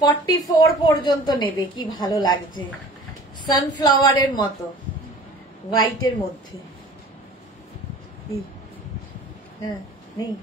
44 পর্যন্ত নেবে। কি ভালো লাগছে, সানফ্লাওয়ারের মতো হোয়াইটের মধ্যে। হ্যাঁ নেই,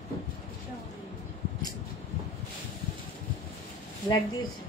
ব্ল্যাক দিয়েছে,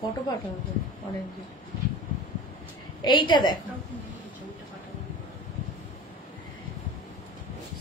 ফটো পাঠাবো অরেঞ্জ। এইটা দেখো,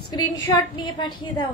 স্ক্রিনশট নিয়ে পাঠিয়ে দাও।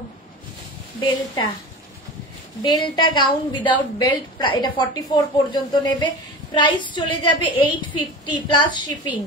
ডেল্টা গাউন উইদাউট বেল্ট, এটা 44 পর্যন্ত নেবে। প্রাইস চলে যাবে 850 প্লাস শিপিং।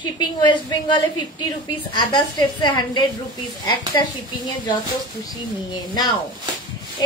শিপিং ওয়েস্ট বেঙ্গলে 50 রুপিস, আদার স্টেটসে 100 রুপিস। একটা শিপিং এ যত খুশি নিয়ে নাও।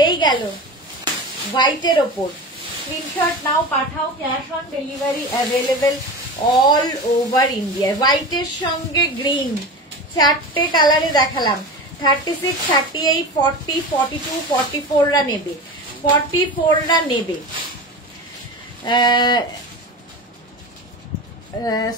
এই গেল হোয়াইটের ওপর, স্ক্রিনশট নাও, পাঠাও। Cash on delivery available all over India. হোয়াইটের সঙ্গে গ্রিন, 4টে কালারে দেখালাম। 36, 38, 40, 42, 44রা নেবে, 44রা নেবে।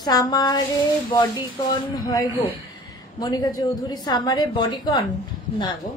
সামারে বডিকন হয় গো মনিকা চৌধুরী, সামারে বডিকন না গো।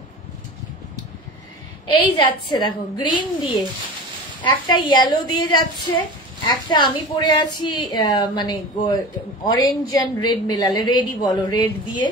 এই যাচ্ছে দেখো গ্রিন দিয়ে, একটা ইয়েলো দিয়ে যাচ্ছে, একটা আমি পরে আছি মানে অরেঞ্জ অ্যান্ড রেড মেলালে, রেডই বলো, রেড দিয়ে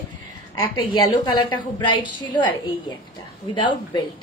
একটা ইয়েলো কালারটা খুব ব্রাইট ছিল। আর এই একটা উইদাউট বেল্ট,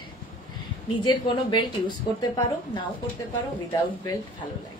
নিজের কোনো বেল্ট ইউজ করতে পারো, নাও করতে পারো, উইদাউট বেল্ট ভালো লাগে।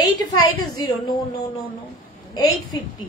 850, no no no no, 850,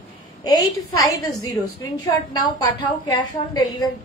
850। Screenshot নাও, পাঠাও। Cash on delivery,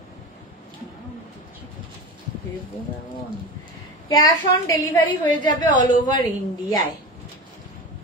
cash on delivery হয়ে যাবে অল ওভার ইন্ডিয়ায়।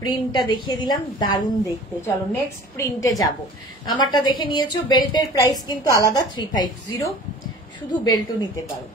প্রিন্টটা দেখিয়ে দিলাম, দারুণ দেখতে। চলো নেক্সট প্রিন্টে যাব। আমারটা দেখে নিয়েছো, বেল্টের প্রাইস কিন্তু আলাদা 350, শুধু বেল্টও নিতে পারো।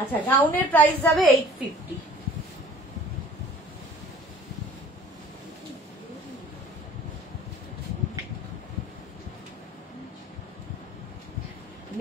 আচ্ছা, গাউনের প্রাইস যাবে 850।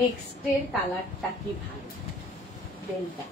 নেক্সটের কালারটা কি ভালো, বেল্টটা,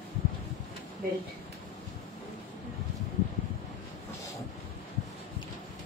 বেল্ট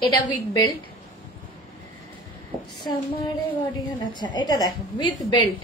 এটা উইথ বেল্ট, সামারে বডিগান। আচ্ছা এটা দেখো উইথ বেল্ট,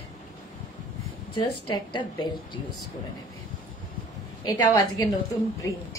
জাস্ট একটা বেল্ট ইউজ করে নেবে। এটাও আজকে নতুন প্রিন্ট।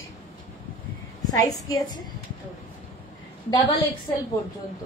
সাইজ কি আছে? ডাবল এক্সেল পর্যন্ত,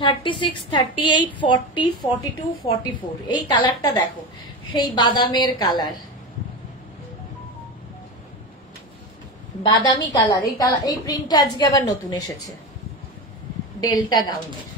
36, 38, 40, 42, 44। এই কালারটা দেখো, সেই বাদামের কালার, বাদামি কালার। এই কালার, এই প্রিন্টটা আজকে আবার নতুন এসেছে ডেল্টা গাউনের।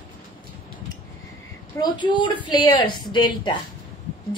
প্রচুর ফ্লেয়ার্স ডেল্টা,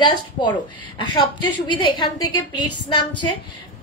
জাস্ট পরো। আর সবচেয়ে সুবিধা, এখান থেকে প্লিটস নামছে,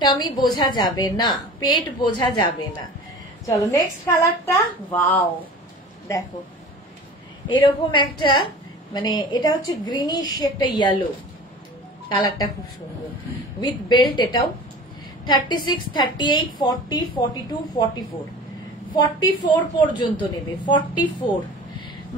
টামি বোঝা যাবে না, পেট বোঝা যাবে না। চলো নেক্সট কালারটা, ওয়াও দেখো, এরকম একটা মানে এটা হচ্ছে গ্রিনিশ একটা ইয়েলো কালারটা, খুব সুন্দর উইথ বেল্ট। এটাও 36, 38, 40, 42, 44, 44 পর্যন্ত নেবে। 44।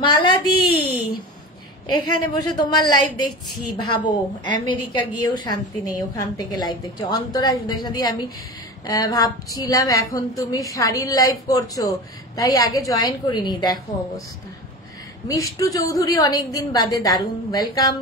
মালাদি এখানে বসে তোমার লাইভ দেখছি, ভাবো আমেরিকা গিয়েও শান্তি নেই, ওখান থেকে লাইভ দেখছো। অন্তরা সুদেশাদি, আমি ভাবছিলাম এখন তুমি শাড়ির লাইভ করছো, তাই আগে জয়েন করিনি, দেখো অবস্থা। মিষ্টু চৌধুরী অনেকদিন বাদে, দারুণ ওয়েলকাম।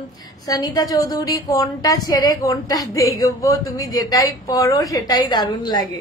সনিতা চৌধুরী, কোনটা ছেড়ে কোনটা দেখবো, তুমি যেটাই পরো সেটাই দারুণ লাগে।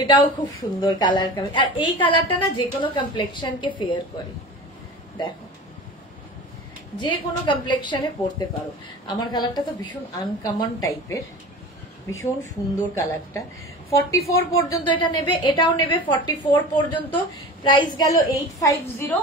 এটাও খুব সুন্দর কালার। আর এই কালারটা না যে কোনো কমপ্লেক্সনকে ফেয়ার করে, দেখো যে কোনো কমপ্লেক্সনে পরতে পারো। আমার কালারটা তো ভীষণ আনকমন টাইপের, ভীষণ সুন্দর কালারটা। 44 পর্যন্ত এটা নেবে, এটাও নেবে 44 পর্যন্ত। প্রাইস গেল 850।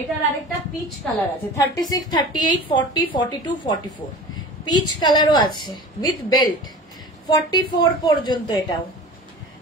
এটার আরেকটা পিচ কালার আছে, 36, 38, 40, 42, 44। পিচ কালারও আছে উইথ বেল্ট, 44 পর্যন্ত। এটাও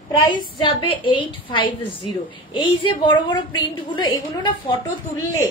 প্রাইস যাবে 850। এই যে বড় বড় প্রিন্ট গুলো, এগুলো না ফটো তুললে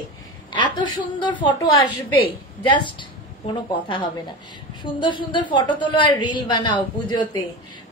এত সুন্দর ফটো আসবে, জাস্ট কোনো কথা হবে না। সুন্দর সুন্দর ফটো তোলো আর রিল বানাও পুজোতে।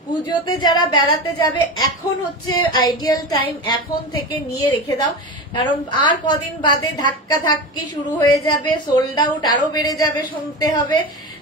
পুজোতে যারা বেড়াতে যাবে, এখন হচ্ছে আইডিয়াল টাইম, এখন থেকে নিয়ে রেখে দাও, কারণ আর কদিন বাদে ধাক্কা ধাক্কি শুরু হয়ে যাবে, সোল্ড আউট আরো বেড়ে যাবে, শুনতে হবে।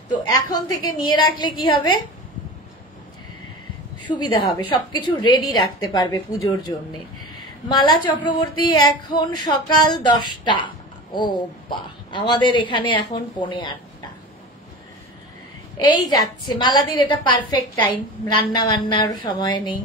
তো এখন থেকে নিয়ে রাখলে কি হবে, সুবিধা হবে, সবকিছু রেডি রাখতে পারবে পুজোর জন্য। মালা চক্রবর্তী এখন সকাল 10টা। ও বাহ, আমাদের এখানে এখন 7:45। এই যাচ্ছে মালাদির, এটা পারফেক্ট টাইম, রান্না বান্নার সময় নেই।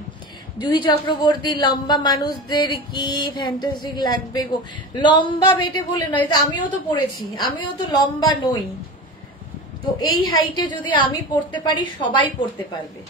জুহি চক্রবর্তী, লম্বা মানুষদের কি ফ্যান্টাস্টিক লাগবে গো। লম্বা বেটে বলে নয়, তো আমিও তো পড়েছি, আমিও তো লম্বা নই। তো এই হাইটে যদি আমি পড়তে পারি, সবাই পড়তে পারবে,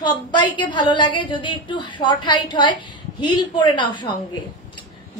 সবাইকে ভালো লাগে। যদি একটু শর্ট হাইট হয়, হিল পরে নাও সঙ্গে,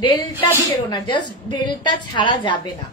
ডেলটা ছেড়ো না, জাস্ট ডেলটা ছাড়া যাবে না।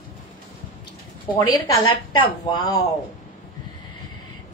পরের কালারটা ওয়াও,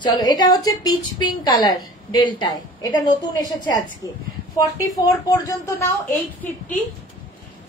চলো এটা হচ্ছে পিচ পিঙ্ক কালার ডেল্টায়, এটা নতুন এসেছে আজকে। 44 পর্যন্ত নাও, 850।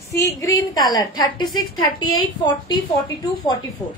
Sea green colour 36, 38, 40, 42, 44।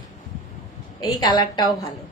এই কালারটাও ভালো,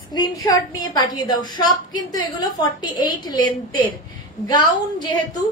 স্ক্রিনশট নিয়ে পাঠিয়ে দাও। সব কিন্তু এগুলো 48 লেন্থের গাউন, যেহেতু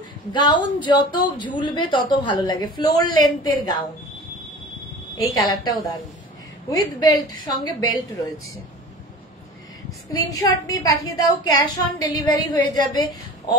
গাউন যত ঝুলবে তত ভালো লাগে, ফ্লোর লেন্থের গাউন। এই কালারটাও দারুণ, উইথ বেল্ট, সঙ্গে বেল্ট রয়েছে। স্ক্রিনশট নিয়ে পাঠিয়ে দাও, ক্যাশ অন ডেলিভারি হয়ে যাবে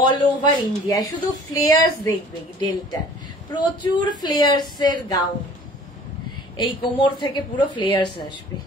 অল ওভার ইন্ডিয়া। শুধু ফ্লেয়ার্স দেখবে ডেল্টার, প্রচুর ফ্লেয়ার্স এর গাউন, এই কোমর থেকে পুরো ফ্লেয়ার্স আসবে।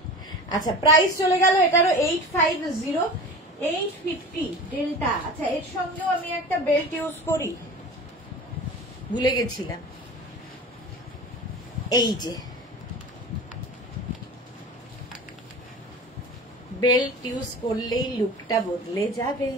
আচ্ছা, প্রাইস চলে গেল এটারও 850, 850 ডেল্টা। আচ্ছা, এর সঙ্গেও আমি একটা বেল্ট ইউজ করি, ভুলে গেছিলাম। এই যে বেল্ট ইউজ করলেই লুকটা বদলে যাবে।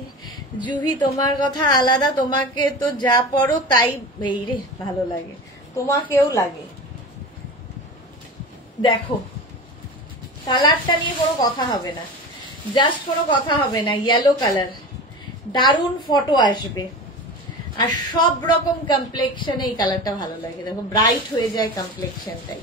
জুহি, তোমার কথা আলাদা, তোমাকে তো যা পরো তাই এই রে ভালো লাগে, তোমাকেও লাগে। দেখো কালারটা নিয়ে কোনো কথা হবে না, জাস্ট কোনো কথা হবে না। ইয়েলো কালার, দারুণ ফটো আসবে, আর সব রকম কমপ্লেক্সনে এই কালারটা ভালো লাগে। দেখো ব্রাইট হয়ে যায় কমপ্লেক্সনটাই।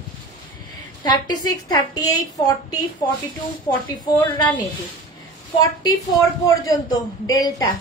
36, 38, 40, 42, 44 রা নেবে, 44 পর্যন্ত ডেল্টা।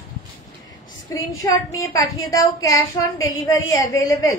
স্ক্রিনশট নিয়ে পাঠিয়ে দাও, cash on delivery available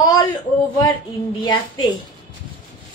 all over ইন্ডিয়াতে।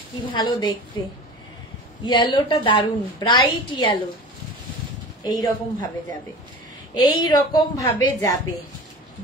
কি ভালো দেখতে, ইয়েলোটা দারুণ, ব্রাইট ইয়েলো। এইরকম ভাবে যাবে, এইরকম ভাবে যাবে,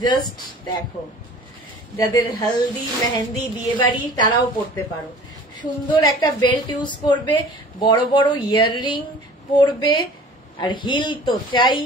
জাস্ট দেখো। যাদের হলদি মেহেন্দি বিয়ে বাড়ি তারাও পরতে পারো। সুন্দর একটা বেল্ট ইউজ করবে, বড় বড় ইয়াররিং পরবে, আর হিল তো চাই।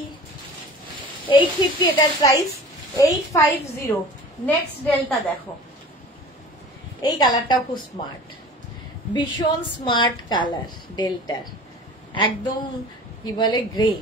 850 এটার প্রাইস, 850। নেক্সট ডেলটা দেখো, এই কালারটাও খুব স্মার্ট, ভীষণ স্মার্ট কালার ডেল্টার, একদম কি বলে গ্রে,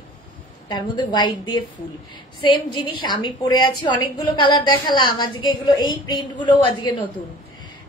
তার মধ্যে হোয়াইট দিয়ে ফুল। সেম জিনিস আমি পরে আছি, অনেকগুলো কালার দেখালাম আজকে, এগুলো এই প্রিন্ট গুলোও আজকে নতুন।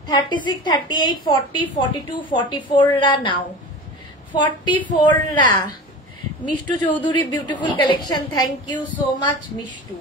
36, 38, 40, 42, 44 রা নাও, 44 রা। Mishtu Chowdhury, beautiful collection, thank you so much Mishtu.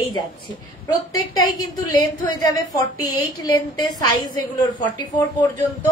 এই যাচ্ছে, প্রত্যেকটাই কিন্তু লেন্থ হয়ে যাবে 48 লেন্থে, সাইজ এগুলোর 44 পর্যন্ত,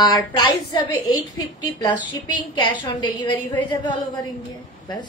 আর প্রাইস যাবে 850 plus shipping, cash on delivery হয়ে যাবে অল ওভার इंडिया। बस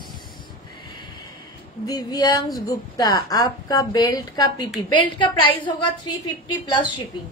दिव्यांश गुप्ता, आपका बेल्ट का पीपी, बेल्ट का प्राइस होगा 350 प्लस शिपिंग,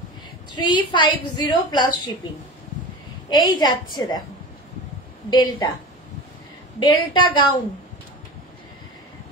350 प्लस शिपिंग। এই যাচ্ছে দেখো डेल्टा, डेल्टा गाउन,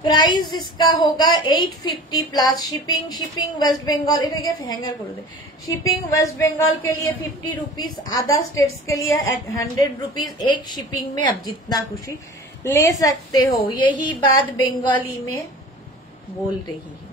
प्राइस इसका होगा 850 plus shipping. Shipping West Bengal, इधर हैंगर कर दे, शिपिंग वेस्ट बंगाल के लिए 50 रुपीज, अदर स्टेट्स के लिए 100 रुपीज। एक शिपिंग में अब जितना खुशी ले सकते हो, यही बात बंगाली में बोल रही है।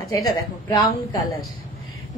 আচ্ছা, এটা দেখো ব্রাউন কালার।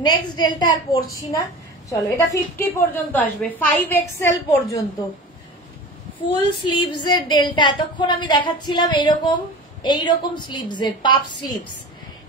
নেক্সট ডেল্টা আর পড়ছি না, চলো এটা 50 পর্যন্ত আসবে, 5XL পর্যন্ত ফুল স্লিভস এর ডেল্টা। এতক্ষণ আমি দেখাচ্ছিলাম এইরকম স্লিভস এর, পাপ স্লিভস,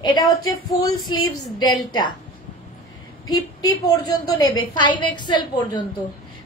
এটা হচ্ছে ফুল স্লিভস ডেল্টা। 50 পর্যন্ত নেবে, 5XL পর্যন্ত।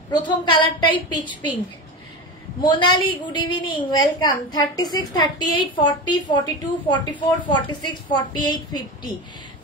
প্রথম কালারটাই pitch pink. Monali, good evening, welcome. 36, 38, 40, 42, 44, 46, 48, 50,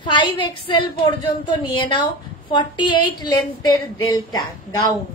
5XL পর্যন্ত নিয়ে নাও। 48 লেন্থের ডেল্টা গাউন,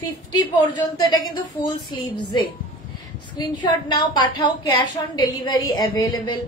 50 পর্যন্ত, এটা কিন্তু ফুল স্লিভস এ। স্ক্রিনশট নাও, পাঠাও, cash on delivery available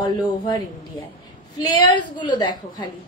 all over India. Flares গুলো দেখো খালি,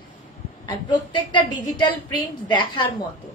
আর প্রত্যেকটা ডিজিটাল প্রিন্ট দেখার মতো,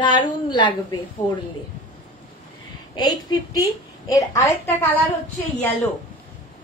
দারুণ লাগবে পরলে। 850। এর আরেকটা কালার হচ্ছে ইয়েলো,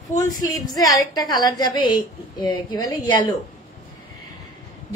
ফুল স্লিভসে আরেকটা কালার যাবে, এই কি বলে ইয়েলো।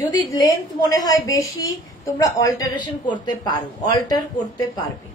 যদি লেন্থ মনে হয় বেশি তোমরা অল্টারেশন করতে পারো, অল্টার করতে পারবে।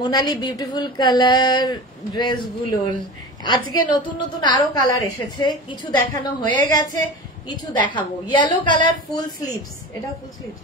মোনালি বিউটিফুল কালার ড্রেসগুলোর আজকে নতুন নতুন আরো কালার এসেছে, কিছু দেখানো হয়ে গেছে, কিছু দেখাবো। ইয়েলো কালার ফুল স্লিভস, এটা ফুল স্লিভস,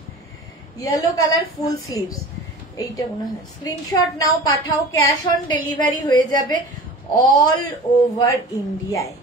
ইয়েলো কালার ফুল স্লিভস, এইটা মনে হয়। স্ক্রিনশট নাও, পাঠাও, ক্যাশ অন ডেলিভারি হয়ে যাবে অল ওভার ইন্ডিয়ায়,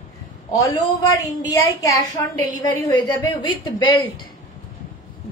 অল ওভার ইন্ডিয়ায় ক্যাশ অন ডেলিভারি হয়ে যাবে উইথ বেল্ট।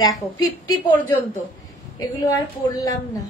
দেখো 50 পর্যন্ত, এগুলো আর পড়লাম না,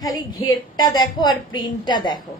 খালি ঘেরটা দেখো আর প্রিন্টটা দেখো।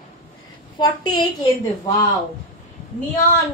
48 লেন্থে, ওয়াও, নিয়ন,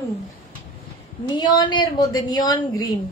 নিয়নের মধ্যে নিয়ন গ্রিন,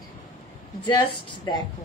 জাস্ট দেখো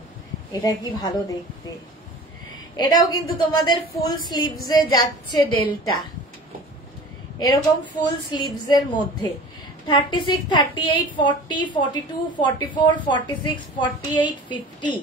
এটা কি ভালো দেখতে। এটাও কিন্তু তোমাদের ফুল স্লিভসে যাচ্ছে ডেল্টা, এরকম ফুল স্লিভস এর মধ্যে 36, 38, 40, 42, 44, 46, 48, 50,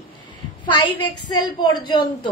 5XL পর্যন্ত।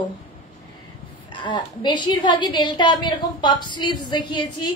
বেশিরভাগই ডেল্টা আমি এরকম পাপ স্লিভস দেখিয়েছি,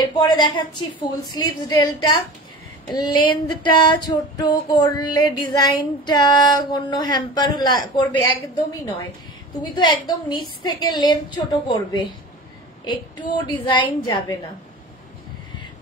এরপরে দেখাচ্ছি ফুল স্লিভস ডেল্টা। লেন্থটা ছোট করলে ডিজাইনটা অন্য হ্যাম্পার করবে, একদমই নয়। তুমি তো একদম নিচ থেকে লেন্থ ছোট করবে, একটুও ডিজাইন যাবে না।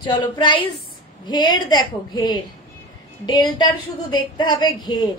চলো প্রাইস, ঘের দেখো, ঘের ডেল্টার শুধু দেখতে হবে ঘের।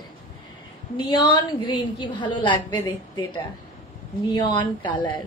নিয়ন গ্রিন, কি ভালো লাগবে দেখতে, এটা নিয়ন কালার।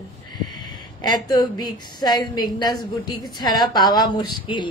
এত বিগ সাইজ মেগনাস বুটিক ছাড়া পাওয়া মুশকিল।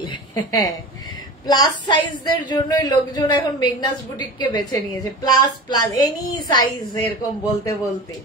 প্লাস সাইজদের জন্যই লোকজন এখন মেগনাস বুটিককে বেছে নিয়েছে, প্লাস প্লাস এনি সাইজ এরকম বলতে বলতে।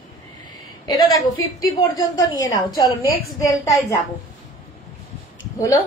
এটা দেখো 50 পর্যন্ত নিয়ে নাও। চলো নেক্সট ডেল্টায় যাব। হলো,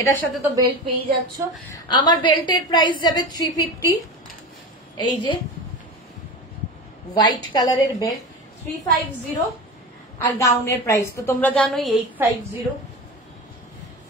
এটার সাথে তো বেল্ট পেয়ে যাচ্ছ। আমার বেল্টের প্রাইস যাবে 350। এই যে হোয়াইট কালারের বেল্ট 350, আর গাউনের প্রাইস তো তোমরা জানোই 850।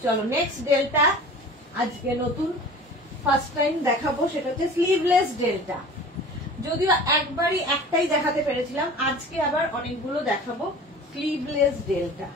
চলো নেক্সট ডেল্টা আজকে নতুন ফার্স্ট টাইম দেখাবো, সেটা হচ্ছে স্লিভলেস ডেল্টা। যদিও একবারই একটাই দেখাতে পেরেছিলাম, আজকে আবার অনেকগুলো দেখাবো স্লিভলেস ডেল্টা।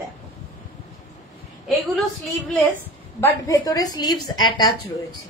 দেখো এগুলো স্লিভলেস, বাট ভেতরে স্লিভস অ্যাটাচ রয়েছে।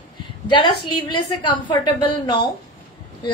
যারা স্লিভলেসে কমফোর্টেবল নও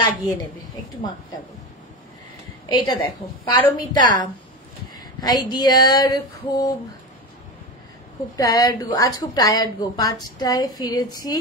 লাগিয়ে নেবে। একটু মাপটা বল, এইটা দেখো পারমিতা, হাই ডিয়ার, খুব টায়ার্ড গো, আজ খুব টায়ার্ড গো, 5টায় ফিরেছি,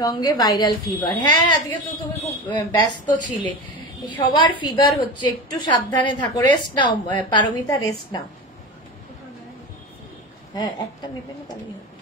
সঙ্গে ভাইরাল ফিভার। হ্যাঁ আজকে তো তুমি খুব ব্যস্ত ছিলে, সবার ফিভার হচ্ছে, একটু সাবধানে থাকো, রেস্ট নাও পারমিতা, রেস্ট নাও। হ্যাঁ একটা মেপে নে তাহলেই হবে,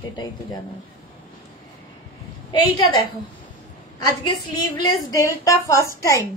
সেটাই তো জানো। এইটা দেখো আজকে sleeveless delta first time,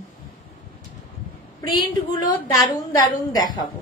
print গুলো দারুন দারুন দেখাবো।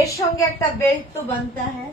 এর সঙ্গে একটা বেল্ট তো বানতা হ্যাঁ।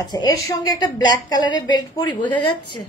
আচ্ছা এর সঙ্গে একটা ব্ল্যাক কালারের বেল্ট পরি, বোঝা যাচ্ছে?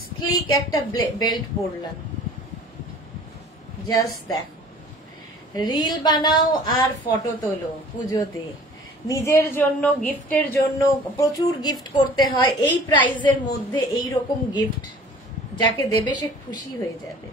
স্লিক একটা বেল্ট পরলাম, জাস্ট দেখো। রিল বানাও আর ফটো তোলো পুজোতে, নিজের জন্য, গিফটের জন্য। প্রচুর গিফট করতে হয় এই প্রাইজের মধ্যে, এই রকম গিফট যাকে দেবে সে খুশি হয়ে যাবে।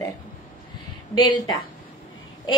দেখো ডেল্টা,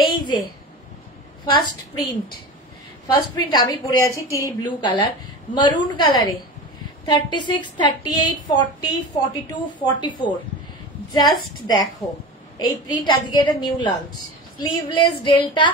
এই যে ফার্স্ট প্রিন্ট আমি পরে আছি টিল ব্লু কালার, মারুন কালারে 36, 38, 40, 42, 44। জাস্ট দেখো এই প্রিন্ট, আজকে এটা নিউ লঞ্চ। স্লিভলেস ডেল্টা,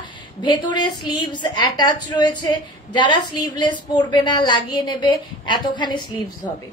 ভেতরে স্লিভস অ্যাটাচ রয়েছে। যারা স্লিভলেস পরবে না লাগিয়ে নেবে, এতখানি স্লিভস হবে।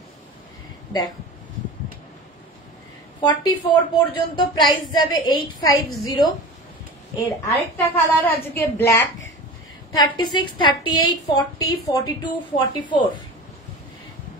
দেখো 44 পর্যন্ত প্রাইস যাবে 850। এর আরেকটা কালার আজকে ব্ল্যাক, 36, 38, 40, 42, 44।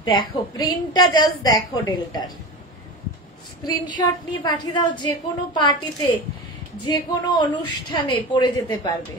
দেখো প্রিন্টটা জাস্ট দেখো ডেল্টার। স্ক্রিনশট নিয়ে পাঠিয়ে দাও, যে কোনো পার্টিতে, যে কোনো অনুষ্ঠানে পরে যেতে পারবে।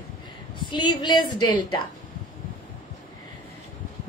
স্লিভলেস ডেল্টা,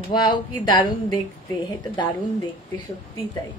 ওয়াও কি দারুণ দেখতে, এটা দারুণ দেখতে, সত্যি তাই।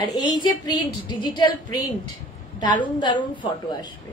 আর এই যে প্রিন্ট, ডিজিটাল প্রিন্ট, দারুণ দারুণ ফটো আসবে।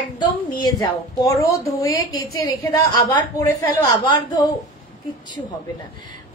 একদম নিয়ে যাও, পরো, ধুয়ে কেচে রেখে দাও, আবার পরে ফেলো, আবার ধো, কিচ্ছু হবে না।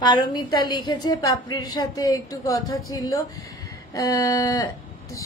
পারমিতা লিখেছে পাপড়ির সাথে একটু কথা ছিল,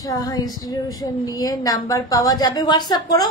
সাহা ইনস্টিটিউশন নিয়ে নাম্বার পাওয়া যাবে? হোয়াটসঅ্যাপ করো,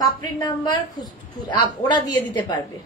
পাপড়ির নাম্বার ওরা দিয়ে দিতে পারবে,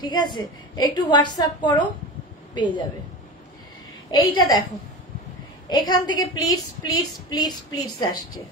ঠিক আছে? একটু হোয়াটসঅ্যাপ করো, পেয়ে যাবে। এইটা দেখো, এখান থেকে প্লিটস প্লিটস প্লিটস প্লিটস আসছে,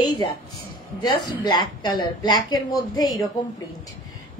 এই যাচ্ছে জাস্ট ব্ল্যাক কালার, ব্ল্যাক এর মধ্যে এইরকম প্রিন্ট,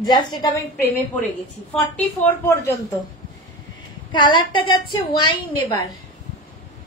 জাস্ট এটা আমি প্রেমে পড়ে গেছি। 44 পর্যন্ত কালারটা যাচ্ছে ওয়াইন, এবার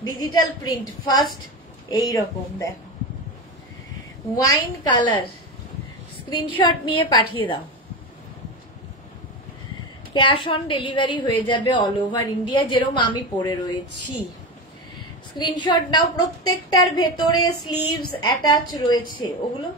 ডিজিটাল প্রিন্ট ফার্স্ট, এইরকম দেখো ওয়াইন কালার, স্ক্রিনশট নিয়ে পাঠিয়ে দাও। ক্যাশ অন ডেলিভারি হয়ে যাবে অল ওভার ইন্ডিয়া, যেরকম আমি পরে রয়েছি। স্ক্রিনশট নাও, প্রত্যেকটার ভেতরে স্লিভস অ্যাটাচ রয়েছে, ওগুলো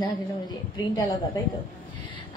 না প্রিন্ট আলাদা, তাই তো?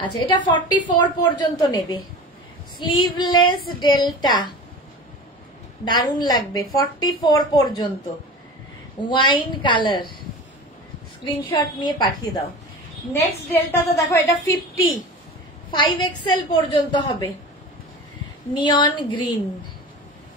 আচ্ছা, এটা 44 পর্যন্ত নেবে, স্লিভলেস ডেল্টা, দারুণ লাগবে। 44 পর্যন্ত ওয়াইন কালার, স্ক্রিনশট নিয়ে পাঠিয়ে দাও। নেক্সট ডেল্টা তো দেখো, এটা 55XL পর্যন্ত হবে, নিয়ন গ্রিন,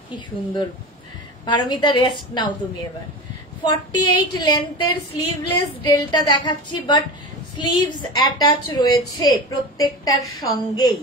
কি সুন্দর। পারমিতা রেস্ট নাও তুমি এবার। 48 লেন্থের স্লিভলেস ডেল্টা দেখাচ্ছি, বাট স্লিভস অ্যাটাচ রয়েছে প্রত্যেকটার সঙ্গেই,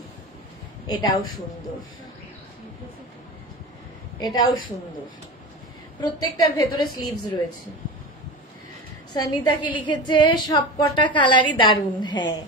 এটাও সুন্দর, এটাও সুন্দর, প্রত্যেকটার ভেতরে স্লিভস রয়েছে। সনিতা কি লিখেছে, সবকটা কালারই দারুন। হ্যাঁ,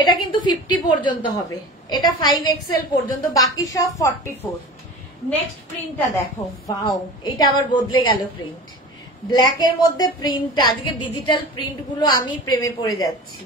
এটা কিন্তু 50 পর্যন্ত হবে, এটা 5XL পর্যন্ত, বাকি সব 44। নেক্সট প্রিন্টটা দেখো, ওয়াও, এটা আবার বদলে গেল প্রিন্ট, ব্ল্যাক এর মধ্যে প্রিন্ট। আজকে ডিজিটাল প্রিন্ট গুলো আমি প্রেমে পড়ে যাচ্ছি।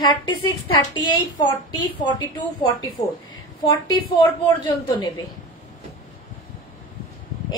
36, 38, 40, 42, 44, 44 পর্যন্ত নেবে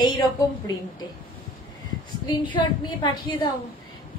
এই রকম প্রিন্টে। স্ক্রিনশট নিয়ে পাঠিয়ে দাও,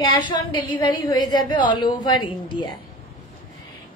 ক্যাশ অন ডেলিভারি হয়ে যাবে অল ওভার ইন্ডিয়া।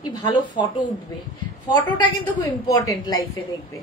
কি ভালো ফটো উঠবে, ফটোটা কিন্তু খুব ইম্পর্টেন্ট লাইফে। দেখবে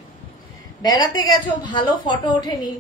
বেড়াতে গেছো, ভালো ফটো ওঠেনি,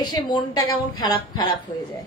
এসে মনটা কেমন খারাপ খারাপ হয়ে যায়,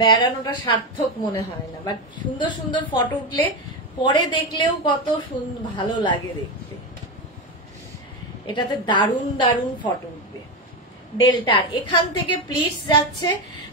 বেড়ানোটা সার্থক মনে হয় না। বাট সুন্দর সুন্দর ফটো উঠলে পরে দেখলেও কত ভালো লাগে দেখতে। এটাতে দারুণ দারুণ ফটো উঠবে। ডেল্টার এখান থেকে প্লিটস যাচ্ছে,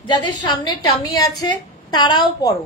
যাদের সামনে টামি আছে তারাও পরো,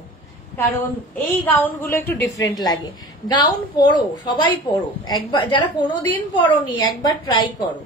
কারণ এই গাউন গুলো একটু ডিফারেন্ট লাগে। গাউন পরো, সবাই পরো একবার, যারা কোনোদিন পরোনি একবার ট্রাই করো,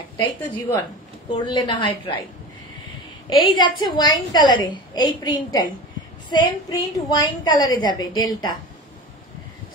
একটাই তো জীবন, করলে না হয় ট্রাই। এই যাচ্ছে ওয়াইন কালারে, এই প্রিন্টটাই সেম প্রিন্ট ওয়াইন কালারে যাবে ডেল্টা।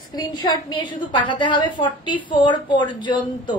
স্ক্রিনশট নিয়ে শুধু পাঠাতে হবে 44 পর্যন্ত।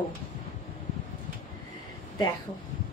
দেখো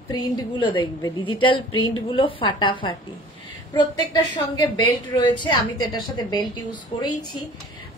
প্রিন্ট গুলো দেখবে, ডিজিটাল প্রিন্ট গুলো ফাটাফাটি, প্রত্যেকটার সঙ্গে বেল্ট রয়েছে, আমি তো এটার সাথে বেল্ট ইউজ করেইছি।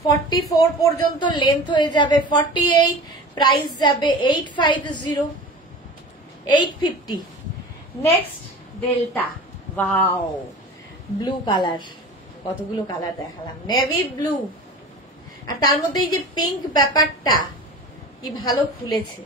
44 পর্যন্ত লেন্থ হয়ে যাবে 48, প্রাইস যাবে 850, 850। Next delta, wow, blue colour, কতগুলো কালার দেখালাম, নেভি ব্লু, আর তার মধ্যে এই যে পিঙ্ক ব্যাপারটা কি ভালো খুলেছে।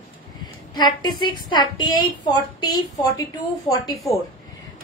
36, 38, 40, 42, 44,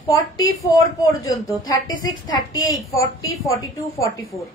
44 পর্যন্ত, 36, 38, 40, 42, 44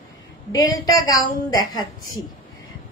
ডেল্টা গাউন দেখাচ্ছি।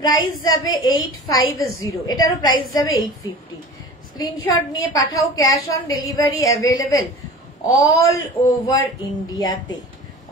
প্রাইস যাবে 850, এটারও প্রাইস যাবে 850। স্ক্রিনশট নিয়ে পাঠাও, cash on delivery available all over ইন্ডিয়াতে।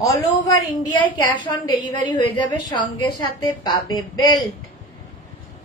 অল ওভার ইন্ডিয়ায় ক্যাশ অন ডেলিভারি হয়ে যাবে, সঙ্গে সাথে পাবে বেল্ট।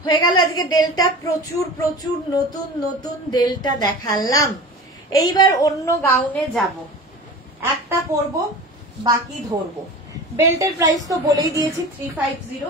হয়ে গেল আজকে ডেল্টা, প্রচুর প্রচুর নতুন নতুন ডেল্টা দেখালাম। এইবার অন্য গাউনে যাব, একটা পরবো বাকি ধরবো। বেল্টের প্রাইস তো বলেই দিয়েছি 350,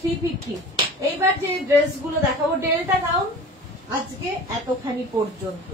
350। এইবার যে ড্রেসগুলো দেখাবো, ডেল্টা গাউন আজকে এতখানি পর্যন্ত।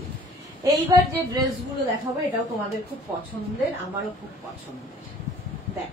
এইবার যে ড্রেসগুলো দেখাবো এটাও তোমাদের খুব পছন্দের, আমারও খুব পছন্দের। দেখ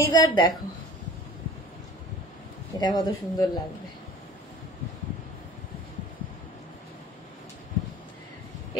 এইবার দেখো এটা কত সুন্দর লাগবে।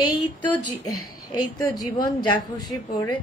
এই তো জীবন, যা খুশি পড়ে,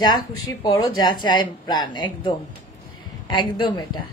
যা খুশি পড়ো, যা চায় প্রাণ। একদম একদম এটা।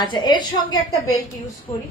আচ্ছা, এর সঙ্গে একটা বেল্ট ইউজ করি।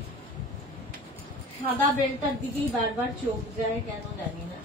সাদা বেল্টটার দিকেই বারবার চোখ যায় কেন জানি না।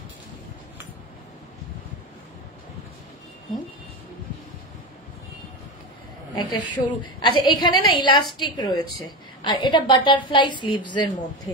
একটা সরু, আচ্ছা এখানে না ইলাস্টিক রয়েছে, আর এটা বাটারফ্লাই স্লিভস এর মধ্যে।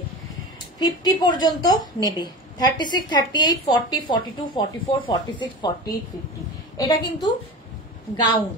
50 পর্যন্ত নেবে। 36, 38, 40, 42, 44, 46, 48, 50। এটা কিন্তু গাউন।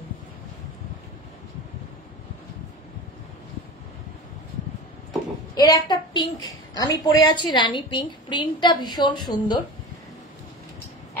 এর একটা পিঙ্ক আমি পরে আছি, রানী পিঙ্ক, প্রিন্টটা ভীষণ সুন্দর।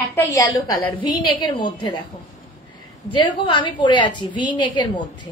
একটা ইয়েলো কালার, ভি নেকের মধ্যে, দেখো যেরকম আমি পরে আছি ভি নেকের মধ্যে।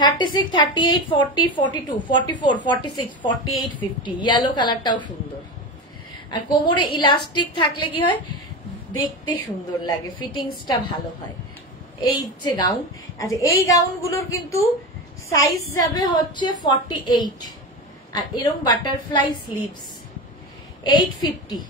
36, 38, 40, 42, 44, 46, 48, 50। ইয়েলো কালারটাও সুন্দর। আর কোমরে ইলাস্টিক থাকলে কি হয়, দেখতে সুন্দর লাগে, ফিটিংসটা ভালো হয়। এই হচ্ছে গাউন। আচ্ছা, এই গাউনগুলোর কিন্তু সাইজ যাবে হচ্ছে 48, আর এরকম butterfly sleeves 850,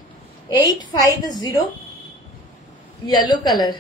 850। Yellow colour.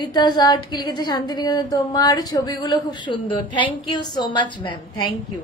Rita's art কি লিখেছে, শান্তিনিকেতন, তোমার ছবিগুলো খুব সুন্দর। Thank you so much ma'am, thank you.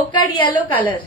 Ochre yellow colour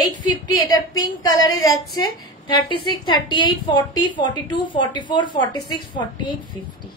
850, এটা পিঙ্ক কালারে যাচ্ছে। 36, 38, 40, 42, 44, 46, 48, 50।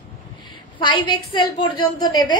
5XL পর্যন্ত নেবে।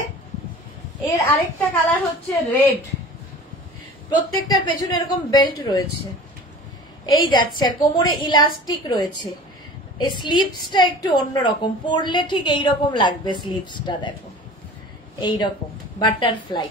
এর আরেকটা কালার হচ্ছে রেড। প্রত্যেকটার পেছনে এরকম বেল্ট রয়েছে, এই যাচ্ছে, আর কোমরে ইলাস্টিক রয়েছে। এই স্লিভসটা একটু অন্যরকম, পরলে ঠিক এইরকম লাগবে স্লিভসটা, দেখো এইরকম বাটারফ্লাই।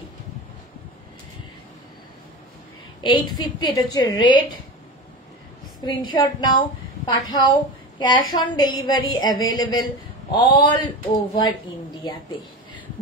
850, এটা হচ্ছে রেড। স্ক্রিনশট নাও, পাঠাও। Cash on delivery available all over ইন্ডিয়াতে।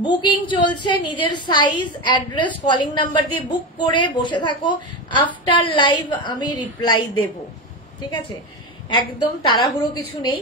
বুকিং চলছে, নিজের সাইজ, অ্যাড্রেস, কলিং নাম্বার দিয়ে বুক করে বসে থাকো। আফটার লাইভ আমি রিপ্লাই দেব, ঠিক আছে? একদম তাড়াহুড়ো কিছু নেই,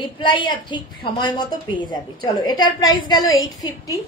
রিপ্লাই আর ঠিক সময় মতো পেয়ে যাবে। চলো, এটার প্রাইস গেল 850।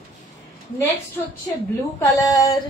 নেক্সট হচ্ছে ব্লু কালার।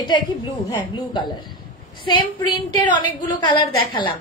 এটা কি ব্লু? হ্যাঁ, ব্লু কালার। সেম প্রিন্টের অনেকগুলো কালার দেখালাম।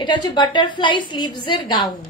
এটা হচ্ছে বাটারফ্লাই স্লিভস এর গাউন,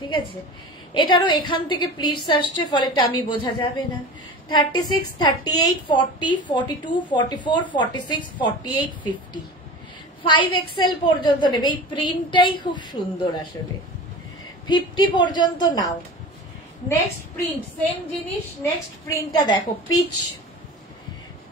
ঠিক আছে? এটারও এখান থেকে প্লিটস আসছে, ফলে টামি বোঝা যাবে না। 36, 38, 40, 42, 44, 46, 48, 50। 5XL পর্যন্ত নেবে। এই প্রিন্টটাই খুব সুন্দর আসলে। 50 পর্যন্ত নাও। নেক্সট প্রিন্ট, সেম জিনিস, নেক্সট প্রিন্টটা দেখো,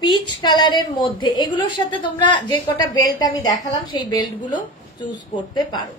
পিচ কালারের মধ্যে। এগুলোর সাথে তোমরা যে কটা বেল্ট আমি দেখালাম সেই বেল্ট গুলো চুজ করতে পারো।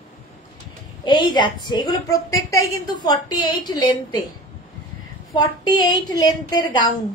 এই যাচ্ছে, এগুলো প্রত্যেকটাই কিন্তু 48 লেন্থে, 48 লেন্থের গাউন।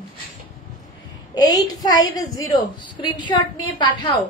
850। স্ক্রিনশট নিয়ে পাঠাও।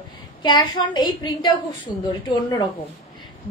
Cash on. এই প্রিন্টটাও খুব সুন্দর, একটু অন্যরকম,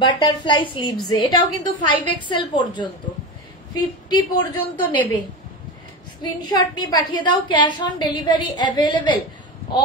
বাটারফ্লাই স্লিভস। এটাও কিন্তু 5XL পর্যন্ত। 50 পর্যন্ত নেবে। স্ক্রিনশট নিয়ে পাঠিয়ে দাও। Cash on delivery available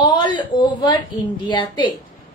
all over ইন্ডিয়াতে।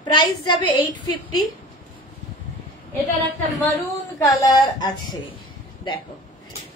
প্রাইস যাবে 850। এটার একটা মারুন কালার আছে, দেখো,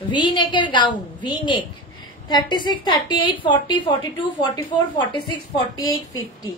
ভি নেকের গাউন, ভি নেক। 36, 38, 40, 42, 44, 46, 48, 50।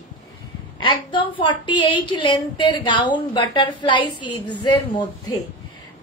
একদম 48 লেন্থের গাউন, বাটারফ্লাই স্লিভস এর মধ্যে।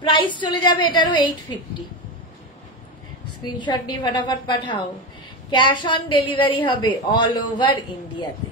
প্রাইস চলে যাবে এটারও 850। স্ক্রিনশট নিয়ে ফটাফট পাঠাও। ক্যাশ অন ডেলিভারি হবে অল ওভার ইন্ডিয়াতে।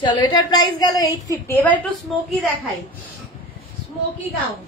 চলো, এটার প্রাইস গেল 850। এবার একটু স্মোকি দেখাই, স্মোকি গাউন।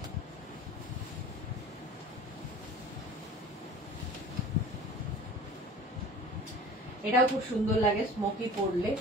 এটাও খুব সুন্দর লাগে স্মোকি পরলে।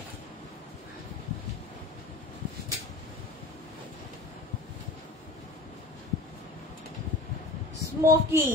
স্মোকি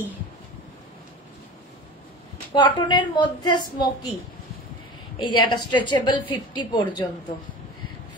কটনের মধ্যে স্মোকি, এই যে একটা স্ট্রেচেবল 50 পর্যন্ত।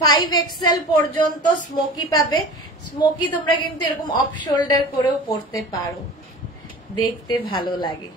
5XL পর্যন্ত স্মোকি পাবে। স্মোকি তোমরা কিন্তু এরকম অফ শোল্ডার করেও পরতে পারো, দেখতে ভালো লাগে।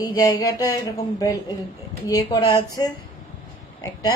এই জায়গাটা এরকম ইয়ে করা আছে, একটা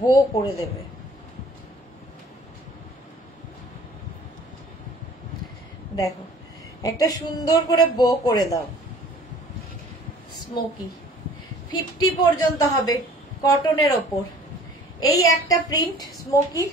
বো করে দেবে। দেখো, একটা সুন্দর করে বো করে দাও। স্মোকি 50 পর্যন্ত হবে। কটনের ওপর এই একটা প্রিন্ট স্মোকি,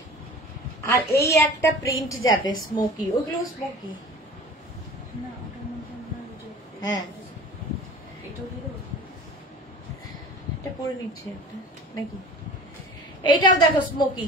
আর এই একটা প্রিন্ট যাবে স্মোকি, ওগুলো স্মোকি। হ্যাঁ এটা পরে নিচ্ছে একটা নাকি, এইটাও দেখো স্মোকি।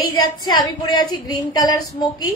এই যাচ্ছে, আমি পরে আছি গ্রিন কালার স্মোকি,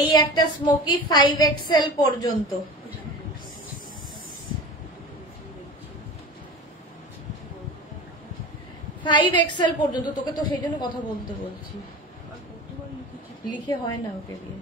এই একটা স্মোকি 5XL পর্যন্ত। তোকে তো সেই জন্য কথা বলতে বলছি, লিখে হয় না ওকে দিয়ে।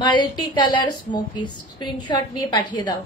মাল্টি কালার স্মোকি, স্ক্রিনশট নিয়ে পাঠিয়ে দাও।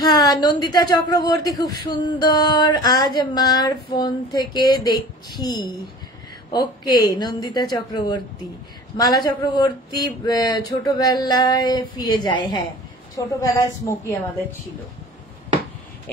হ্যাঁ নন্দিতা চক্রবর্তী খুব সুন্দর, আজ মার ফোন থেকে দেখি। ওকে নন্দিতা চক্রবর্তী। মালা চক্রবর্তী ছোটবেলায় ফিরে যায়। হ্যাঁ ছোটবেলায় স্মোকি আমাদের ছিল।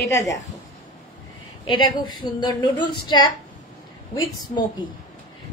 এটা দেখো, এটা খুব সুন্দর নুডল স্ট্র্যাপ উইথ স্মোকি,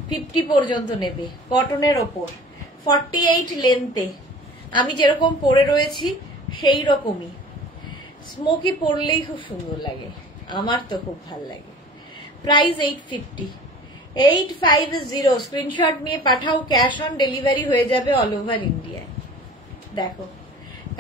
50 পর্যন্ত নেবে, কটনের ওপর, 48 লেন্থে। আমি যেরকম পরে রয়েছি সেই রকমই। স্মোকি পরলেই খুব সুন্দর লাগে, আমার তো খুব ভাল লাগে। প্রাইস 850, 850। স্ক্রিনশট নিয়ে পাঠাও, ক্যাশ অন ডেলিভারি হয়ে যাবে অল ওভার ইন্ডিয়ায়। দেখো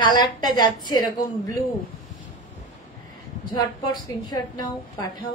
কালারটা যাচ্ছে এরকম ব্লু, ঝটপট স্ক্রিনশট নাও, পাঠাও,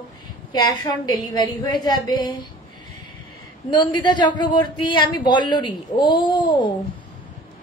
ক্যাশ অন ডেলিভারি হয়ে যাবে। নন্দিতা চক্রবর্তী, আমি বল্লরি। ও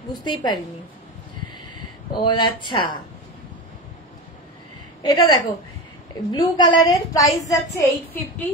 বুঝতেই পারিনি। ও আচ্ছা, এটা দেখো ব্লু কালারের, প্রাইস যাচ্ছে 850।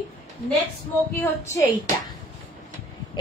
নেক্সট স্মোকি হচ্ছে এইটা,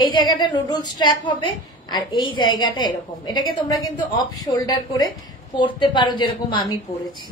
এই জায়গাটা নুডল স্ট্র্যাপ হবে, আর এই জায়গাটা এরকম। এটাকে তোমরা কিন্তু অফ শোল্ডার করে পরতে পারো, যেরকম আমি পরেছি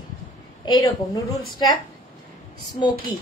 এইরকম নুডল স্ট্র্যাপ স্মোকি,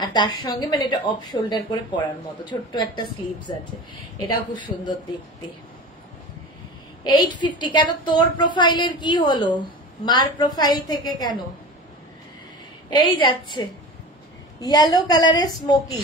আর তার সঙ্গে মানে এটা অফ শোল্ডার করে পরার মতো ছোট্ট একটা স্লিভস আছে। এটাও খুব সুন্দর দেখতে। 850। কেন তোর প্রোফাইলের কি হলো, মার প্রোফাইল থেকে কেন? এই যাচ্ছে ইয়েলো কালারের স্মোকি,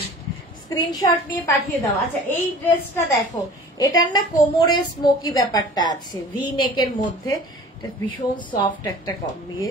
স্ক্রিনশট নিয়ে পাঠিয়ে দাও। আচ্ছা এই ড্রেসটা দেখো, এটার না কোমরে স্মোকি ব্যাপারটা আছে, ভি নেকের মধ্যে, এটা ভীষণ সফট একটা কম্বিয়ে।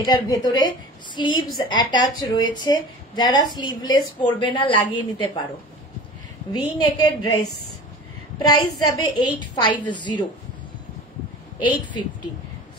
এটার ভেতরে স্লিভস অ্যাটাচ রয়েছে, যারা স্লিভলেস পরবে না লাগিয়ে নিতে পারো। ভি নেকের ড্রেস, প্রাইস যাবে 850, 850।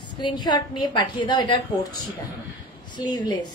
স্ক্রিনশট নিয়ে পাঠিয়ে দাও, এটা পরছি না, স্লিভলেস।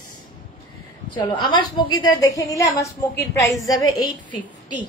চলো আমার স্মোকিটা দেখে নিলে, আমার স্মোকির প্রাইস যাবে 850,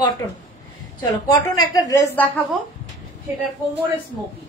কটন। চলো কটন একটা ড্রেস দেখাবো, সেটার কোমরে স্মোকি।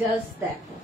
জাস্ট দেখো,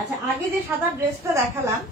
আচ্ছা আগে যে সাদা ড্রেসটা দেখালাম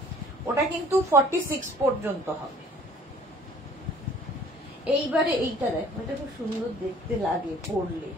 ওটা কিন্তু 46 পর্যন্ত হবে। এইবারে এইটা দেখো, এটা খুব সুন্দর দেখতে লাগে পরলে।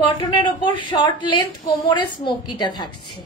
কটনের ওপর শর্ট লেন্থ, কোমরে স্মোকিটা থাকছে,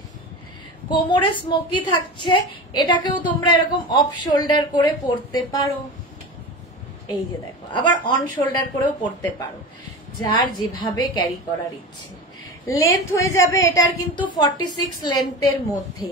কোমরে স্মোকি থাকছে। এটাকেও তোমরা এরকম অফ শোল্ডার করে পরতে পারো, এই যে দেখো, আবার অন শোল্ডার করেও পরতে পারো, যার যেভাবে ক্যারি করার ইচ্ছে। লেন্থ হয়ে যাবে এটার কিন্তু 46 লেন্থের মধ্যে।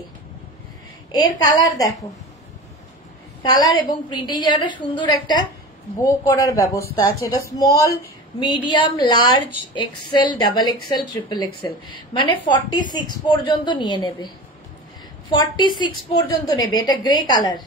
এর কালার দেখো, কালার এবং প্রিন্ট, এই জায়গাটা সুন্দর একটা বো করার ব্যবস্থা আছে। এটা small, medium, large, XL, double XL, triple XL, মানে 46 পর্যন্ত নিয়ে নেবে, 46 পর্যন্ত নেবে। এটা গ্রে কালার,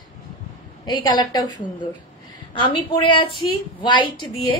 এই কালারটাও সুন্দর। আমি পরে আছি হোয়াইট দিয়ে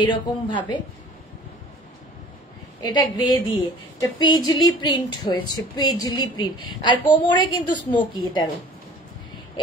এইরকম ভাবে, এটা গ্রে দিয়ে, এটা পেজলি প্রিন্ট হয়েছে, পেজলি প্রিন্ট, আর কোমরে কিন্তু স্মোকি। এটারও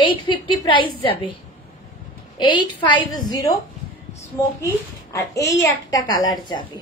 850 প্রাইস যাবে, 850 স্মোকি। আর এই একটা কালার যাবে,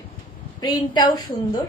প্রিন্টটাও সুন্দর,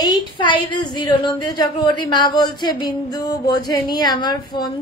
850। নন্দিতা চক্রবর্তী, মা বলছে বিন্দু বোঝেনি, আমার ফোন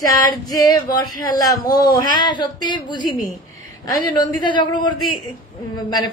চার্জে বসালাম। ও হ্যাঁ সত্যি বুঝিনি, আমি যে নন্দিতা চক্রবর্তী মানে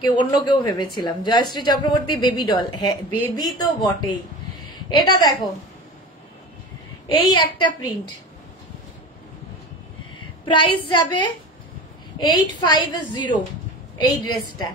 কেউ অন্য কেউ ভেবেছিলাম। জয়শ্রী চক্রবর্তী বেবি ডল, হ্যাঁ বেবি তো বটেই। এটা দেখো, এই একটা প্রিন্ট, প্রাইস যাবে 850 এই ড্রেসটা।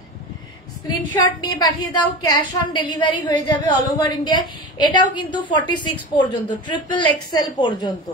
স্ক্রিনশট নিয়ে পাঠিয়ে দাও, ক্যাশ অন ডেলিভারি হয়ে যাবে অল ওভার ইন্ডিয়ায়। এটাও কিন্তু 46 পর্যন্ত, ট্রিপল এক্সেল পর্যন্ত,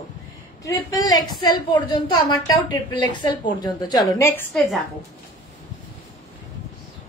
ট্রিপল এক্সেল পর্যন্ত, আমারটাও ট্রিপল এক্সেল পর্যন্ত। চলো নেক্সটে যাব।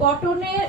কটনের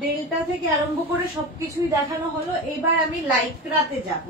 ডেল্টা থেকে আরম্ভ করে সবকিছুই দেখানো হলো, এবার আমি লাইক্রাতে যাব।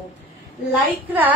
লাইক্রা,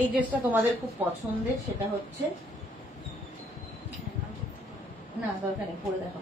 এই ড্রেসটা তোমাদের খুব পছন্দের, সেটা হচ্ছে, না দরকার নেই, পরে দেখো।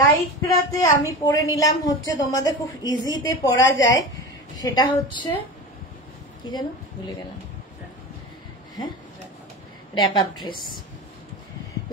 লাইক্রাতে আমি পরে নিলাম হচ্ছে, তোমাদের খুব ইজিতে পরা যায়, সেটা হচ্ছে কি জানো, ভুলে গেলাম, হ্যাঁ, র‍্যাপ আপ ড্রেস।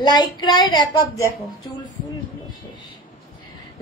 লাইক্রায় র‍্যাপ আপ, দেখো চুল ফুল গুলো শেষ।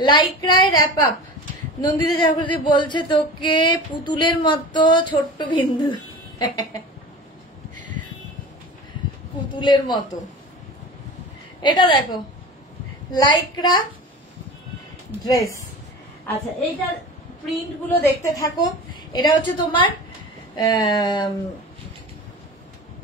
লাইক্রায় র‍্যাপ আপ, নন্দিতা চক্রবর্তী বলছে তোকে পুতুলের মতো ছোট্ট বিন্দু, পুতুলের মতো। এটা দেখো লাইক্রা ড্রেস। আচ্ছা, এইটার প্রিন্ট গুলো দেখতে থাকো। এটা হচ্ছে তোমার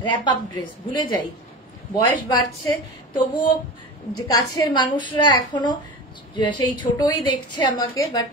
র‍্যাপ আপ ড্রেস। ভুলে যাই, বয়স বাড়ছে, তবুও যে কাছের মানুষরা এখনো সেই ছোটই দেখছে আমাকে, বাট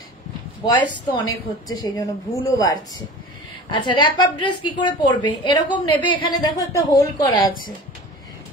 বয়স তো অনেক হচ্ছে, সেই জন্য ভুলও বাড়ছে। আচ্ছা, র‍্যাপ আপ ড্রেস কি করে পরবে, এরকম নেবে। এখানে দেখো একটা হোল করা আছে,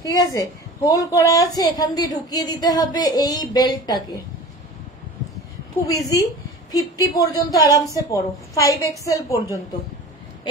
ঠিক আছে, হোল করা আছে, এখান দিয়ে ঢুকিয়ে দিতে হবে এই বেল্টটাকে। খুব ইজি, 50 পর্যন্ত আরামসে পরো, 5XL পর্যন্ত।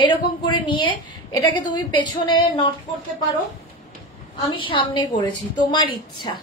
এরকম করে নিয়ে এটাকে তুমি পেছনে নট করতে পারো, আমি সামনে করেছি, তোমার ইচ্ছা,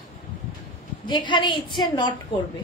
যেখানে ইচ্ছে নট করবে।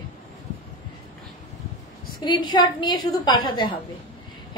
স্ক্রিনশট নিয়ে শুধু পাঠাতে হবে।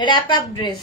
Rap up dress,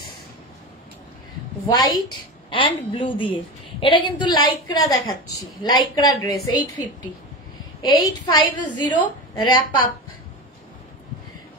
white and blue দিয়ে। এটা কিন্তু লাইক্রা দেখাচ্ছি, লাইক্রা ড্রেস, 850, 850 র‍্যাপ আপ।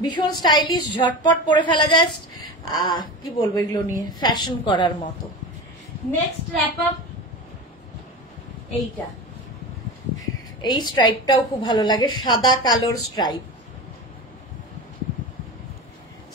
ভীষণ স্টাইলিশ, ঝটপট পরে ফেলা যায়, কি বলবো এগুলো নিয়ে, ফ্যাশন করার মতো। নেক্সট র‍্যাপ আপ এইটা, এই স্ট্রাইপটাও খুব ভালো লাগে, সাদা কালোর স্ট্রাইপ,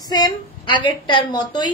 সেম আগেরটার মতোই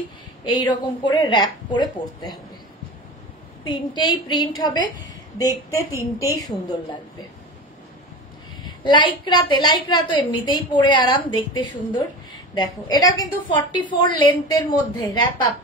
এইরকম করে র‍্যাপ করে পরতে হবে। তিনটেই প্রিন্ট হবে, দেখতে তিনটেই সুন্দর লাগবে। লাইক্রাতে, লাইক্রা তো এমনিতেই পরে আরাম, দেখতে সুন্দর। দেখো এটা কিন্তু 44 লেন্থের মধ্যে wrap up,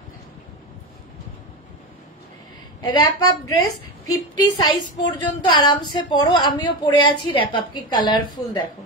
rap up dress 50 size পর্যন্ত আরামসে পরো। আমিও পরে আছি র‍্যাপ আপ, কি কালারফুল দেখো।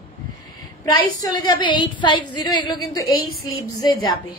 প্রাইস চলে যাবে 850, এগুলো কিন্তু এই স্লিভসে যাবে।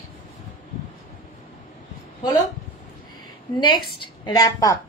হলো নেক্সট র‍্যাপ আপ।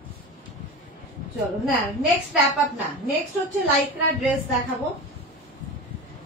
চলো, না নেক্সট র‍্যাপ আপ না, নেক্সট হচ্ছে লাইক্রা ড্রেস দেখাবো।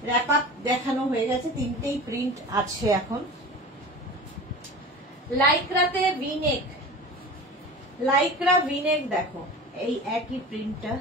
র‍্যাপ আপ দেখানো হয়ে গেছে, তিনটেই প্রিন্ট আছে এখন। লাইক্রাতে ভিনেক, লাইক্রা ভিনেক দেখো, এই একই প্রিন্টটা।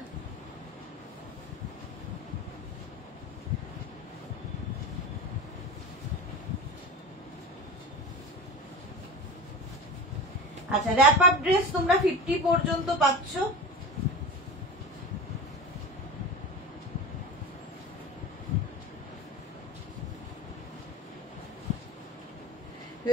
আচ্ছা, র‍্যাপ আপ ড্রেস তোমরা 50 পর্যন্ত পাচ্ছ।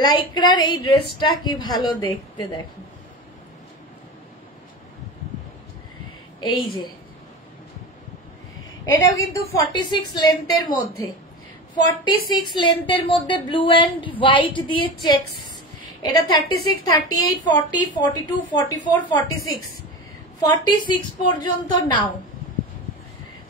লাইক্রার এই ড্রেসটা কি ভালো দেখতে, দেখো এই যে, এটাও কিন্তু 46 লেন্থের মধ্যে, 46 লেন্থের মধ্যে ব্লু অ্যান্ড হোয়াইট দিয়ে চেকস। এটা 36, 38, 40, 42, 44, 46, 46 পর্যন্ত নাও।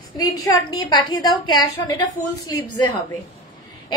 স্ক্রিনশট নিয়ে পাঠিয়ে দাও, ক্যাশ অন। এটা ফুল স্লিভসে হবে,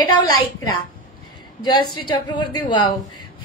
এটাও লাইক্রা। জয়শ্রী চক্রবর্তী, ওয়াও,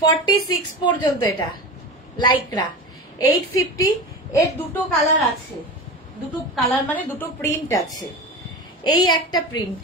46 পর্যন্ত এটা লাইক্রা, 850। এর দুটো কালার আছে, দুটো কালার মানে দুটো প্রিন্ট আছে। এই একটা প্রিন্ট,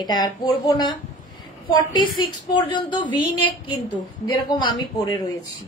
এটা আর পরবো না। 46 পর্যন্ত ভি নেক, কিন্তু যেরকম আমি পরে রয়েছি।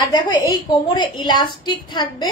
আর দেখো এই কোমরে ইলাস্টিক থাকবে,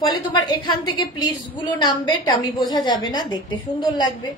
ফলে তোমার এখান থেকে প্লিটস গুলো নামবে, টামি বোঝা যাবে না, দেখতে সুন্দর লাগবে।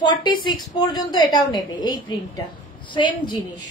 46 পর্যন্ত এটাও নেবে, এই প্রিন্টটা সেম জিনিস।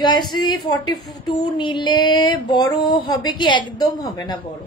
জয়শ্রী 42 নিলে বড় হবে কি? একদম হবে না বড়,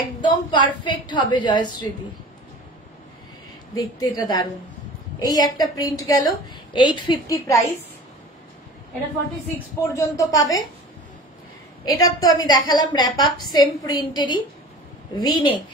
একদম পারফেক্ট হবে জয়শ্রীদি। দেখতে এটা দারুণ, এই একটা প্রিন্ট গেল 850 প্রাইস, এটা 46 পর্যন্ত পাবে। এটার তো আমি দেখালাম র্যাপ আপ, সেম প্রিন্টেরই ভি নেক,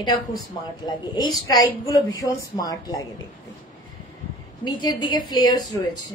এটাও খুব স্মার্ট লাগে। এই স্ট্রাইপ গুলো ভীষণ স্মার্ট লাগে দেখতে, নিচের দিকে ফ্লেয়ার্স রয়েছে।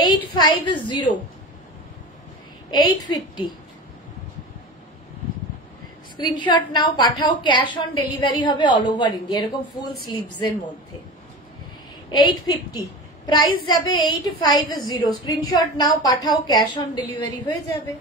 850 850 স্ক্রিনশট নাও, পাঠাও, ক্যাশ অন ডেলিভারি হবে অল ওভার ইন্ডিয়া, এরকম ফুল স্লিভস এর মধ্যে। 850 প্রাইস যাবে 850, স্ক্রিনশট নাও, পাঠাও, ক্যাশ অন ডেলিভারি হয়ে যাবে।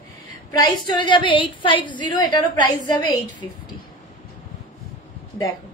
প্রাইস চলে যাবে 850, এটারও প্রাইস যাবে 850। দেখো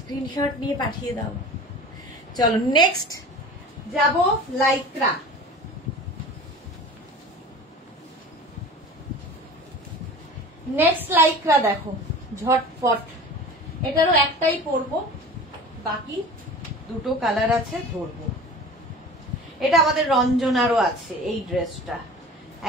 স্ক্রিনশট নিয়ে পাঠিয়ে দাও। চলো নেক্সট যাব লাইক্রা। নেক্সট লাইক্রা দেখো ঝটপট, এটারও একটাই পরবো, বাকি দুটো কালার আছে ধরবো। এটা আমাদের রঞ্জনারও আছে এই ড্রেসটা,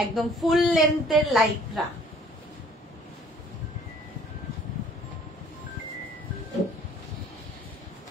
একদম ফুল লেন্থের লাইক্রা।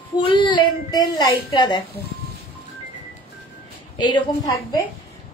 ফুল লেন্থের লাইক্রা দেখো এইরকম থাকবে।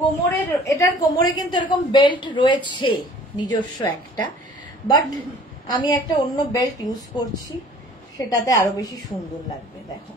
কোমরের, এটার কোমরে কিন্তু এরকম বেল্ট রয়েছে নিজস্ব একটা, বাট আমি একটা অন্য বেল্ট ইউজ করছি, সেটাতে আরো বেশি সুন্দর লাগবে। দেখো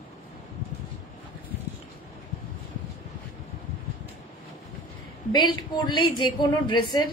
বেল্ট পরলেই যে কোনো ড্রেসের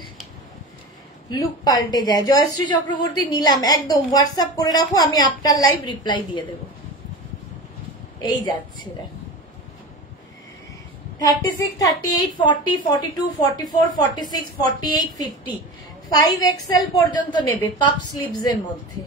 লুক পাল্টে যায়। জয়শ্রী চক্রবর্তী নিলাম, একদম হোয়াটসঅ্যাপ করে রাখো, আমি আফটার লাইভ রিপ্লাই দিয়ে দেব। এই যাচ্ছে দেখো 36, 38, 40, 42, 44, 46, 48, 50, 5XL পর্যন্ত নেবে পাপ স্লিভস এর মধ্যে।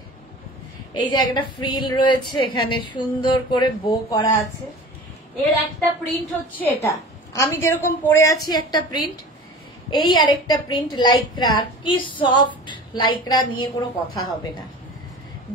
এই যে একটা ফ্রিল রয়েছে, এখানে সুন্দর করে বো করা আছে। এর একটা প্রিন্ট হচ্ছে এটা, আমি যেরকম পরে আছি একটা প্রিন্ট, এই আরেকটা প্রিন্ট লাইক্রা। কি সফট লাইক্রা, নিয়ে কোনো কথা হবে না,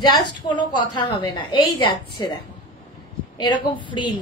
জাস্ট কোনো কথা হবে না। এই যাচ্ছে দেখো এরকম ফ্রিল,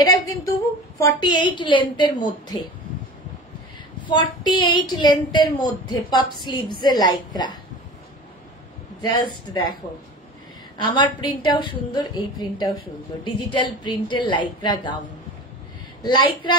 এটা কিন্তু 48 লেন্থের মধ্যে, 48 লেন্থের মধ্যে পাপ স্লিভস এ লাইক্রা। জাস্ট দেখো আমার প্রিন্টটাও সুন্দর, এই প্রিন্টটাও সুন্দর, ডিজিটাল প্রিন্টের লাইক্রা গাউন। লাইক্রা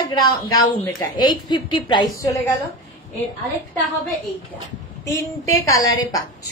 গাউন এটা 850 প্রাইস চলে গেল। এর আরেকটা হবে এইটা, তিনটে কালারে পাচ্ছ,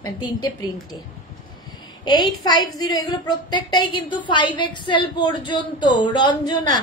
মানে তিনটে প্রিন্টে। 850, এগুলো প্রত্যেকটাই কিন্তু 5XL পর্যন্ত। রঞ্জনা,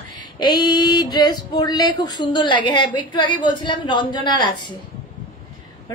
এই ড্রেস পরলে খুব সুন্দর লাগে। হ্যাঁ একটু আগে বলছিলাম রঞ্জনার আছে,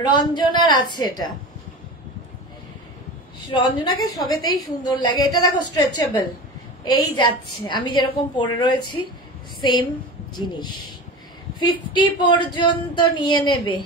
রঞ্জনার আছে, এটা রঞ্জনাকে সবেতেই সুন্দর লাগে। এটা দেখো স্ট্রেচেবল, এই যাচ্ছে, আমি যেরকম পরে রয়েছি সেম জিনিস। 50 পর্যন্ত নিয়ে নেবে,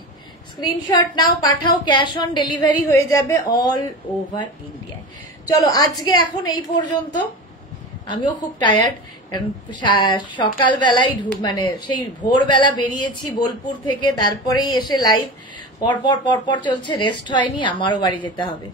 স্ক্রিনশট নাও, পাঠাও, ক্যাশ অন ডেলিভারি হয়ে যাবে অল ওভার ইন্ডিয়ায়। চলো আজকে এখন এই পর্যন্ত। আমিও খুব টায়ার্ড, কারণ সকালবেলায় মানে সেই ভোরবেলা বেরিয়েছি বোলপুর থেকে, তারপরেই এসে লাইভ পরপর চলছে, রেস্ট হয়নি, আমারও বাড়ি যেতে হবে।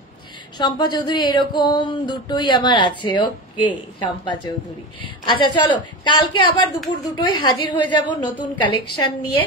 শম্পা চৌধুরী এরকম দুটোই আমার আছে। ওকে শম্পা চৌধুরী, আচ্ছা চলো কালকে আবার দুপুর দুটোই হাজির হয়ে যাব নতুন কালেকশন নিয়ে।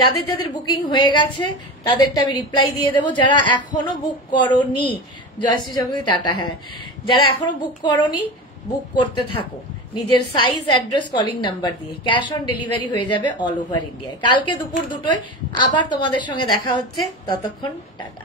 যাদের যাদের বুকিং হয়ে গেছে তাদেরটা আমি রিপ্লাই দিয়ে দেবো। যারা এখনো বুক করোনি, জয়শ্রী চৌধুরী টাটা, হ্যাঁ যারা এখনো বুক করোনি বুক করতে থাকো নিজের সাইজ, অ্যাড্রেস, কলিং নাম্বার দিয়ে। ক্যাশ অন ডেলিভারি হয়ে যাবে অল ওভার ইন্ডিয়ায়। কালকে দুপুর দুটোয় আবার তোমাদের সঙ্গে দেখা হচ্ছে, ততক্ষণ টাটা।